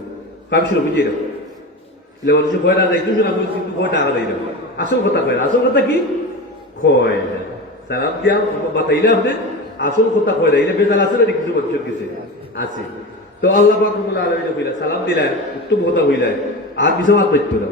আমি শুনে বুঝিয়ে রাখবো। মানুষের ভয় না যাইতো শুনে আমি কিন্তু ভয়টা আলাদাই না। আসল কথা কয় না, আসল কথা কি কয় না, সালাম দিয়া বাতাইলে আপনি আসল কথা কয় না। এটা বেজাল আছে না কিছু মানুষের কাছে আছে। তো আল্লাহ পাক রব্বুল আলামিন কইলা সালাম দিলেন, উত্তম কথা হইলেন, আর বিসমাত পাইতো না।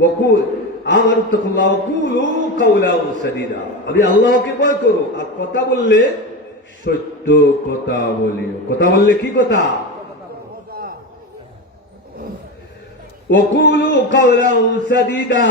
ওয়াকুল আমানুত্তাকুল্লাহ ওয়া কুলু কাওলান সাদীদা, আমি আল্লাহকে ভয় করো, আর কথা বললে সত্য কথা বলিও। কথা বললে কি কথা? ওয়াকুলু কাওলান সাদীদা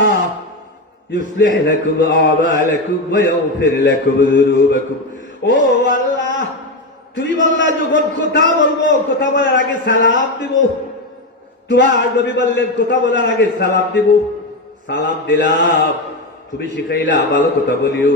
ইউসলিহ লাকুম আ'মালাকুম ওয়া ইয়াগফির লাকুম যুনুবাকুম। ও আল্লাহ, তুমি বললা যখন কথা বলবো, কথা বলার আগে সালাম দিব। তোমার নবী বললেন কথা বলার আগে সালাম দিব। সালাম দিলাম, তুমি শিখাইলা ভালো কথা বলিও,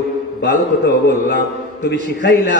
ভালো কথা বললাম। তুমি শিখাইলা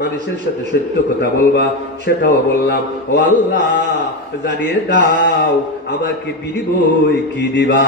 মানুষের সাথে সত্য কথা বলবা, সেটাও বললাম। ও আল্লাহ, জানিয়ে দাও আমাকে বিনিময় কি দিবা।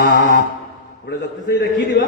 আমরা জানতে চাই না কি দিবা।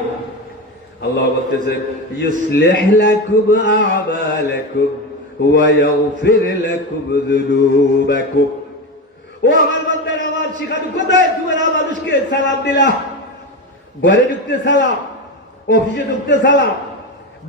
আল্লাহ বলতেছেন ইউসলিহ লাকুম আ'মালাকুম ওয়া ইয়াগফির লাকুম যুনুবাকুম। ও আমার বান্দারা, আমার শিখানো কোথায়? তোমরা মানুষকে সালাম দিলা, ঘরে ঢুকতে সালাম, অফিসে ঢুকতে সালাম,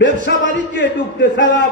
ব্যবসা বাণিজ্যে ঢুকতে সালাম,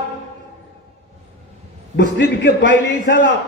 মুসলিমকে পাইলেই সালাম।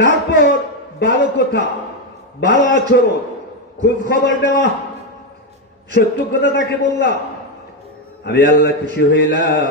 তারপর ভালো কথা, ভালো আচরণ, খোঁজ খবর নেওয়া, সত্য কথা তাকে বললাম। আমি আল্লাহ খুশি হইলাম,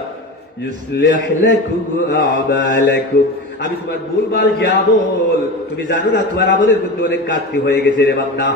ইউসলিহ লাকুম আ'মালাকুম, আমি তোমার ভুলভাল যে আমল, তুমি জানো না তোমার আমলের মধ্যে অনেক ঘাটতি হয়ে গেছে রে বান্দা।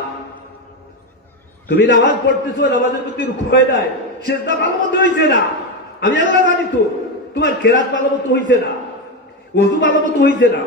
তুমি নামাজ পড়তেছো, নামাজের মধ্যে রুকু হয় নাই, সেজদা ভালো মতো হয়েছে না, আমি আল্লাহ জানি তো। তোমার কেরাত ভালো মতো হয়েছে না, ওযু ভালো মতো হয়েছে না,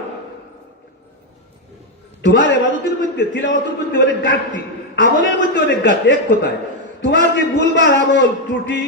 তোমার ইবাদতের মধ্যে, তিলাওয়াতের মধ্যে অনেক ঘাটতি, আমলের মধ্যে অনেক ঘাটতি। এক কথায় তোমার যে ভুলভাল আমল, ত্রুটি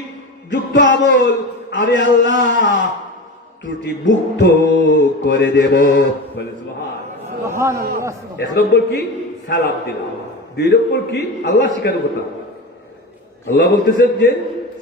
যুক্ত আমল, আমি আল্লাহ ত্রুটি মুক্ত করে দেব। বলে সুবহানাল্লাহ। এক নম্বর কি? সালাম দিলাম। দুই নম্বর কি? আল্লাহ শিখানোর কথা। আল্লাহ বলতেছেন যে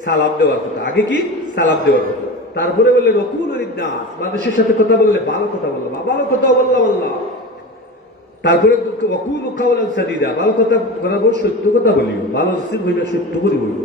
সালাম দেওয়ার কথা। আগে কি? সালাম দেওয়ার কথা। তারপরে বললেন ওয়াকুলুন লিন-নাস, মানুষের সাথে কথা বললে ভালো কথা বললাম, ভালো কথা বললাম আল্লাহ। তারপরে ওয়াকুলু কাওলান সাদীদা, ভালো কথা বলবো, সত্য কথা বলিও, ভালো হইবে, সত্য বলি বলিব।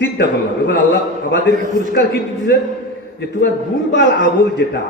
তিনটা বললাম। এবার আল্লাহ আমাদেরকে পুরস্কার কি দিচ্ছেন? যে তোমার ভুলভাল আমল যেটা,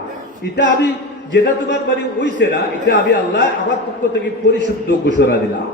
এটা আমি, যেটা তোমার মানে হইছে না, এটা আমি আল্লাহ আমার পক্ষ থেকে পরিশুদ্ধ ঘোষণা দিলাম।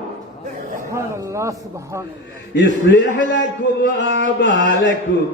সুবহানাল্লাহ, সুবহানাল্লাহ। ইসলিহ লাকুম আ'মালাকুম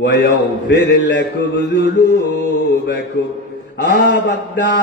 ওয়া ইয়াগফির লাকুম যুনুবাকুম। বান্দা,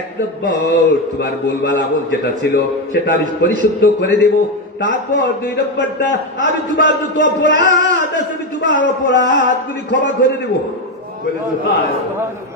এক নম্বর তোমার ভুলভাল আমল যেটা ছিল সেটা আমি পরিশুদ্ধ করে দেব। তারপর দুই নম্বরটা, আমি তোমার যত অপরাধ আছে আমি তোমার অপরাধগুলি ক্ষমা করে দেব।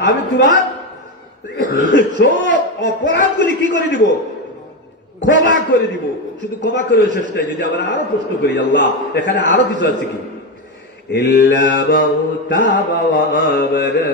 আমি তোমার সব অপরাধগুলি কি করে দিব? ক্ষমা করে দিব। শুধু ক্ষমা করে শেষ নাই, যদি আমরা আরো প্রশ্ন করি আল্লাহ এখানে আরো কিছু আছে কি? ইল্লা মান তাবা ওয়া আমানা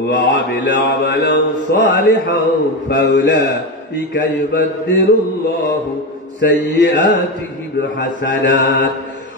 ওয়া আমিলা আমালান সালিহান ফাউলাইকা ইউবাদদিলুল্লাহু সাইয়্যাতিহিম হাসানাত।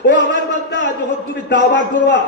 ও আমার বান্দা, যখন তুমি তাওবা করবা,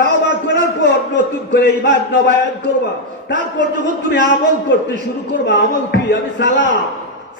তাওবা করার পর নতুন করে ঈমান নবায়ন করবা, তারপর যখন তুমি আমল করতে শুরু করবা, আমল কি? আমি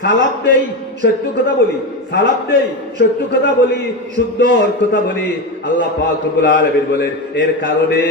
সালাম দেই, সত্য কথা বলি, সালাম দেই, সত্য কথা বলি, সুন্দর কথা বলি। আল্লাহ পাক রব্বুল আলামিন বলেন, এর কারণে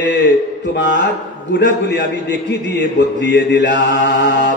তোমার গুনাহগুলি আমি নেকি দিয়ে বদলিয়ে দিলাম।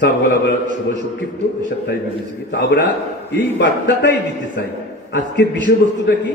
সময় সংক্ষিপ্ত, এসব টাইম বেশি, কিন্তু আমরা এই বার্তাটাই দিতে চাই। আজকের বিষয়বস্তুটা কি?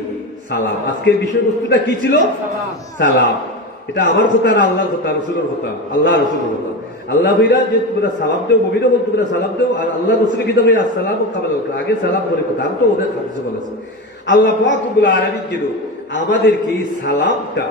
সালাম। আজকের বিষয়বস্তুটা কি ছিল? সালাম। এটা আমার কথা না, আল্লাহর কথা, রসুলের কথা, আল্লাহ রসুলের কথা। আল্লাহ ভাইরা যে তোমরা সালাম দেও, মুমিনও বল তোমরা সালাম দেও, আর আল্লাহ রসুলের কিতাবে আসসালাম ও কামাল, আগে সালাম করে কথা, আর তো ওদের হাদিসে বলেছে। আল্লাহ পাক রব্বুল আলামিন যেন আমাদেরকে এই সালামটা,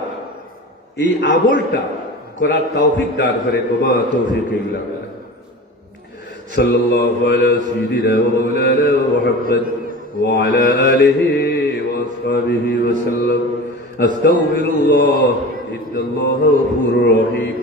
এই আমলটা করার তৌফিক দান করে। ওমা তৌফিক ইল্লা বিল্লাহ। সাল্লাল্লাহু আলা সাইয়্যিদিনা ওয়া মাওলানা মুহাম্মদ ওয়া আলা আলিহি ওয়া আসহাবিহি ওয়া সাল্লাম। আস্তাগফিরুল্লাহ ইন্নাল্লাহা গফুরুর রহিম।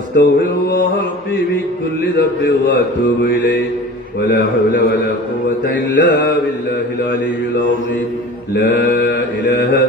আস্তাগফিরুল্লাহ রাব্বি মিন কুল্লি যামবিন ওয়া আতুবু ইলাইহি ওয়া লা হাওলা ওয়া লা কুওয়াতা ইল্লা বিল্লাহিল আলিয়্যিল আযীম। লা ইলাহা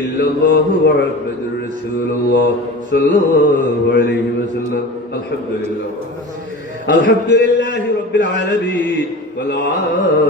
ইল্লাল্লাহু মুহাম্মাদুর রাসূলুল্লাহ সাল্লাল্লাহু আলাইহি ওয়া সাল্লাম। আলহামদুলিল্লাহ, আলহামদুলিল্লাহি রাব্বিল আলামিন ওয়াল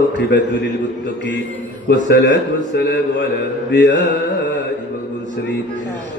আকিবাতু লিল মুত্তাকিন والصلاة والسلام على الأنبياء والمرسلين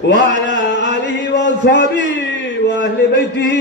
وعلى آله وأصحابه وأهل بيته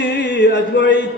أجمعين.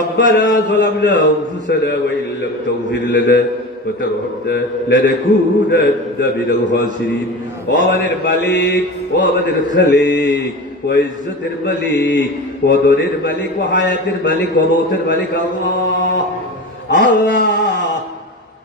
ربنا ظلمنا أنفسنا وإن لم تغفر لنا وترحمنا لنكونن من الخاسرين. ومن الملك ومن الخليق وعزة الملك ودور الملك وحياة الملك وموت الملك الله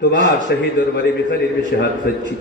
তোমার শহীদ দরবারে বিখালির বিশহাদ সচ্ছি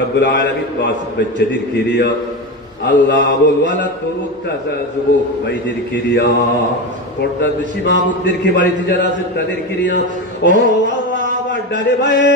রব্বুল আলামিন ওয়াসিফ বাচ্চাদের কিরিয়া আল্লাহ আমলওয়ালা তরুণ তাজা যুবক ভাইদের কিরিয়া, পর্দার বেশি মাহমুদদেরকে বাড়িতে যারা আছেন তাদের কিরিয়া। ও আল্লাহ, আমার ডানে ভাইয়ে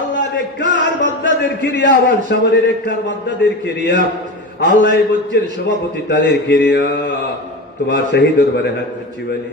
আল্লাহ নেককার বান্দাদের কিরিয়া, আমার সামনে নেককার বান্দাদের কিরিয়া, আল্লাহ এই মঞ্চের সভাপতি তাদের কিরিয়া, তোমার শহীদ দরবারে হাত দিচ্ছি বলি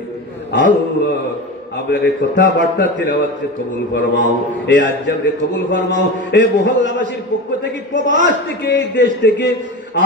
আল্লাহ আপনার কথাবার্তা তিলাওয়াতকে কবুল ফরমাও, এই আজ্জামকে কবুল ফরমাও, এই মহল্লাবাসীর পক্ষ থেকে, প্রবাস থেকে, এই দেশ থেকে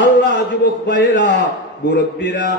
আল্লাহ যুবক ভাইয়েরা, মুরব্বীরা,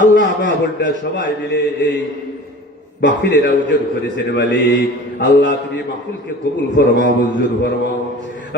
আল্লাহ মা বোনরা সবাই মিলে এই মাহফিলের আয়োজন করেছেন মালিক। আল্লাহ তুমি মাহফিলকে কবুল ফরমাও, মঞ্জুর ফরমাও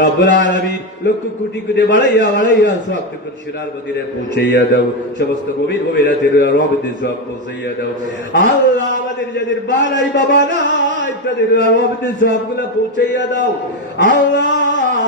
রব্বুল আলামিন। লক্ষ কোটি কোটি বাড়াইয়া বাড়াইয়া সব শিরার মদিনায় পৌঁছাইয়া দাও, সমস্ত মুমিন মুমিনাতের রহমতে সব পৌঁছাইয়া দাও। আল্লাহ আমাদের যাদের মা নাই বাবা নাই তাদের রহমতের সবগুলা পৌঁছাইয়া দাও আল্লাহ।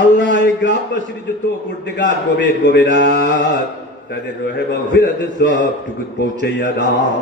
আল্লাহ এই গ্রামবাসীর যত পর্দেগার গভীরাত তাদের রহে মাগফিরাতের সবটুকু পৌঁছাইয়া দাও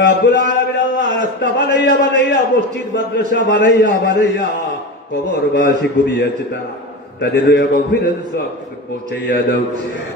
রব্বুল আলামিন। আল্লাহ রাস্তা বানাইয়া মসজিদ মাদ্রাসা বানাইয়া কবরবাসী ঘুমিয়েছে তাদের রহে মাগফিরাতের সবটুকু পৌঁছাইয়া দাও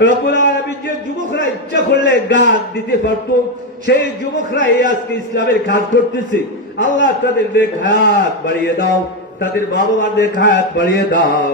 রব্বুল আলামিন। যে যুবকরা ইচ্ছা করলে গান দিতে পারতো সেই যুবকরাই আজকে ইসলামের কাজ করতেছে আল্লাহ তাদের নেক হায়াত বাড়িয়ে দাও, তাদের বাবা মার নেক হায়াত বাড়িয়ে দাও।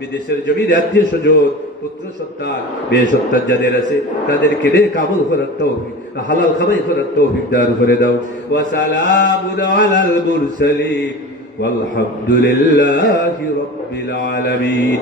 বিদেশের জমির আত্মীয় স্বজন পুত্র সন্তান মেয়ে সন্তান যাদের আছে তাদেরকে নেক আমল করার তৌফিক হালাল কামাই করার তৌফিক দান করে দাও। ওয়া সালামুন আলাল মুরসালিন ওয়ালহামদুলিল্লাহি রাব্বিল আলামিন।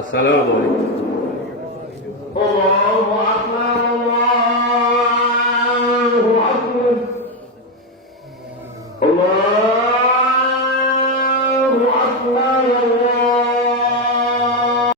আসসালামু আলাইকুম।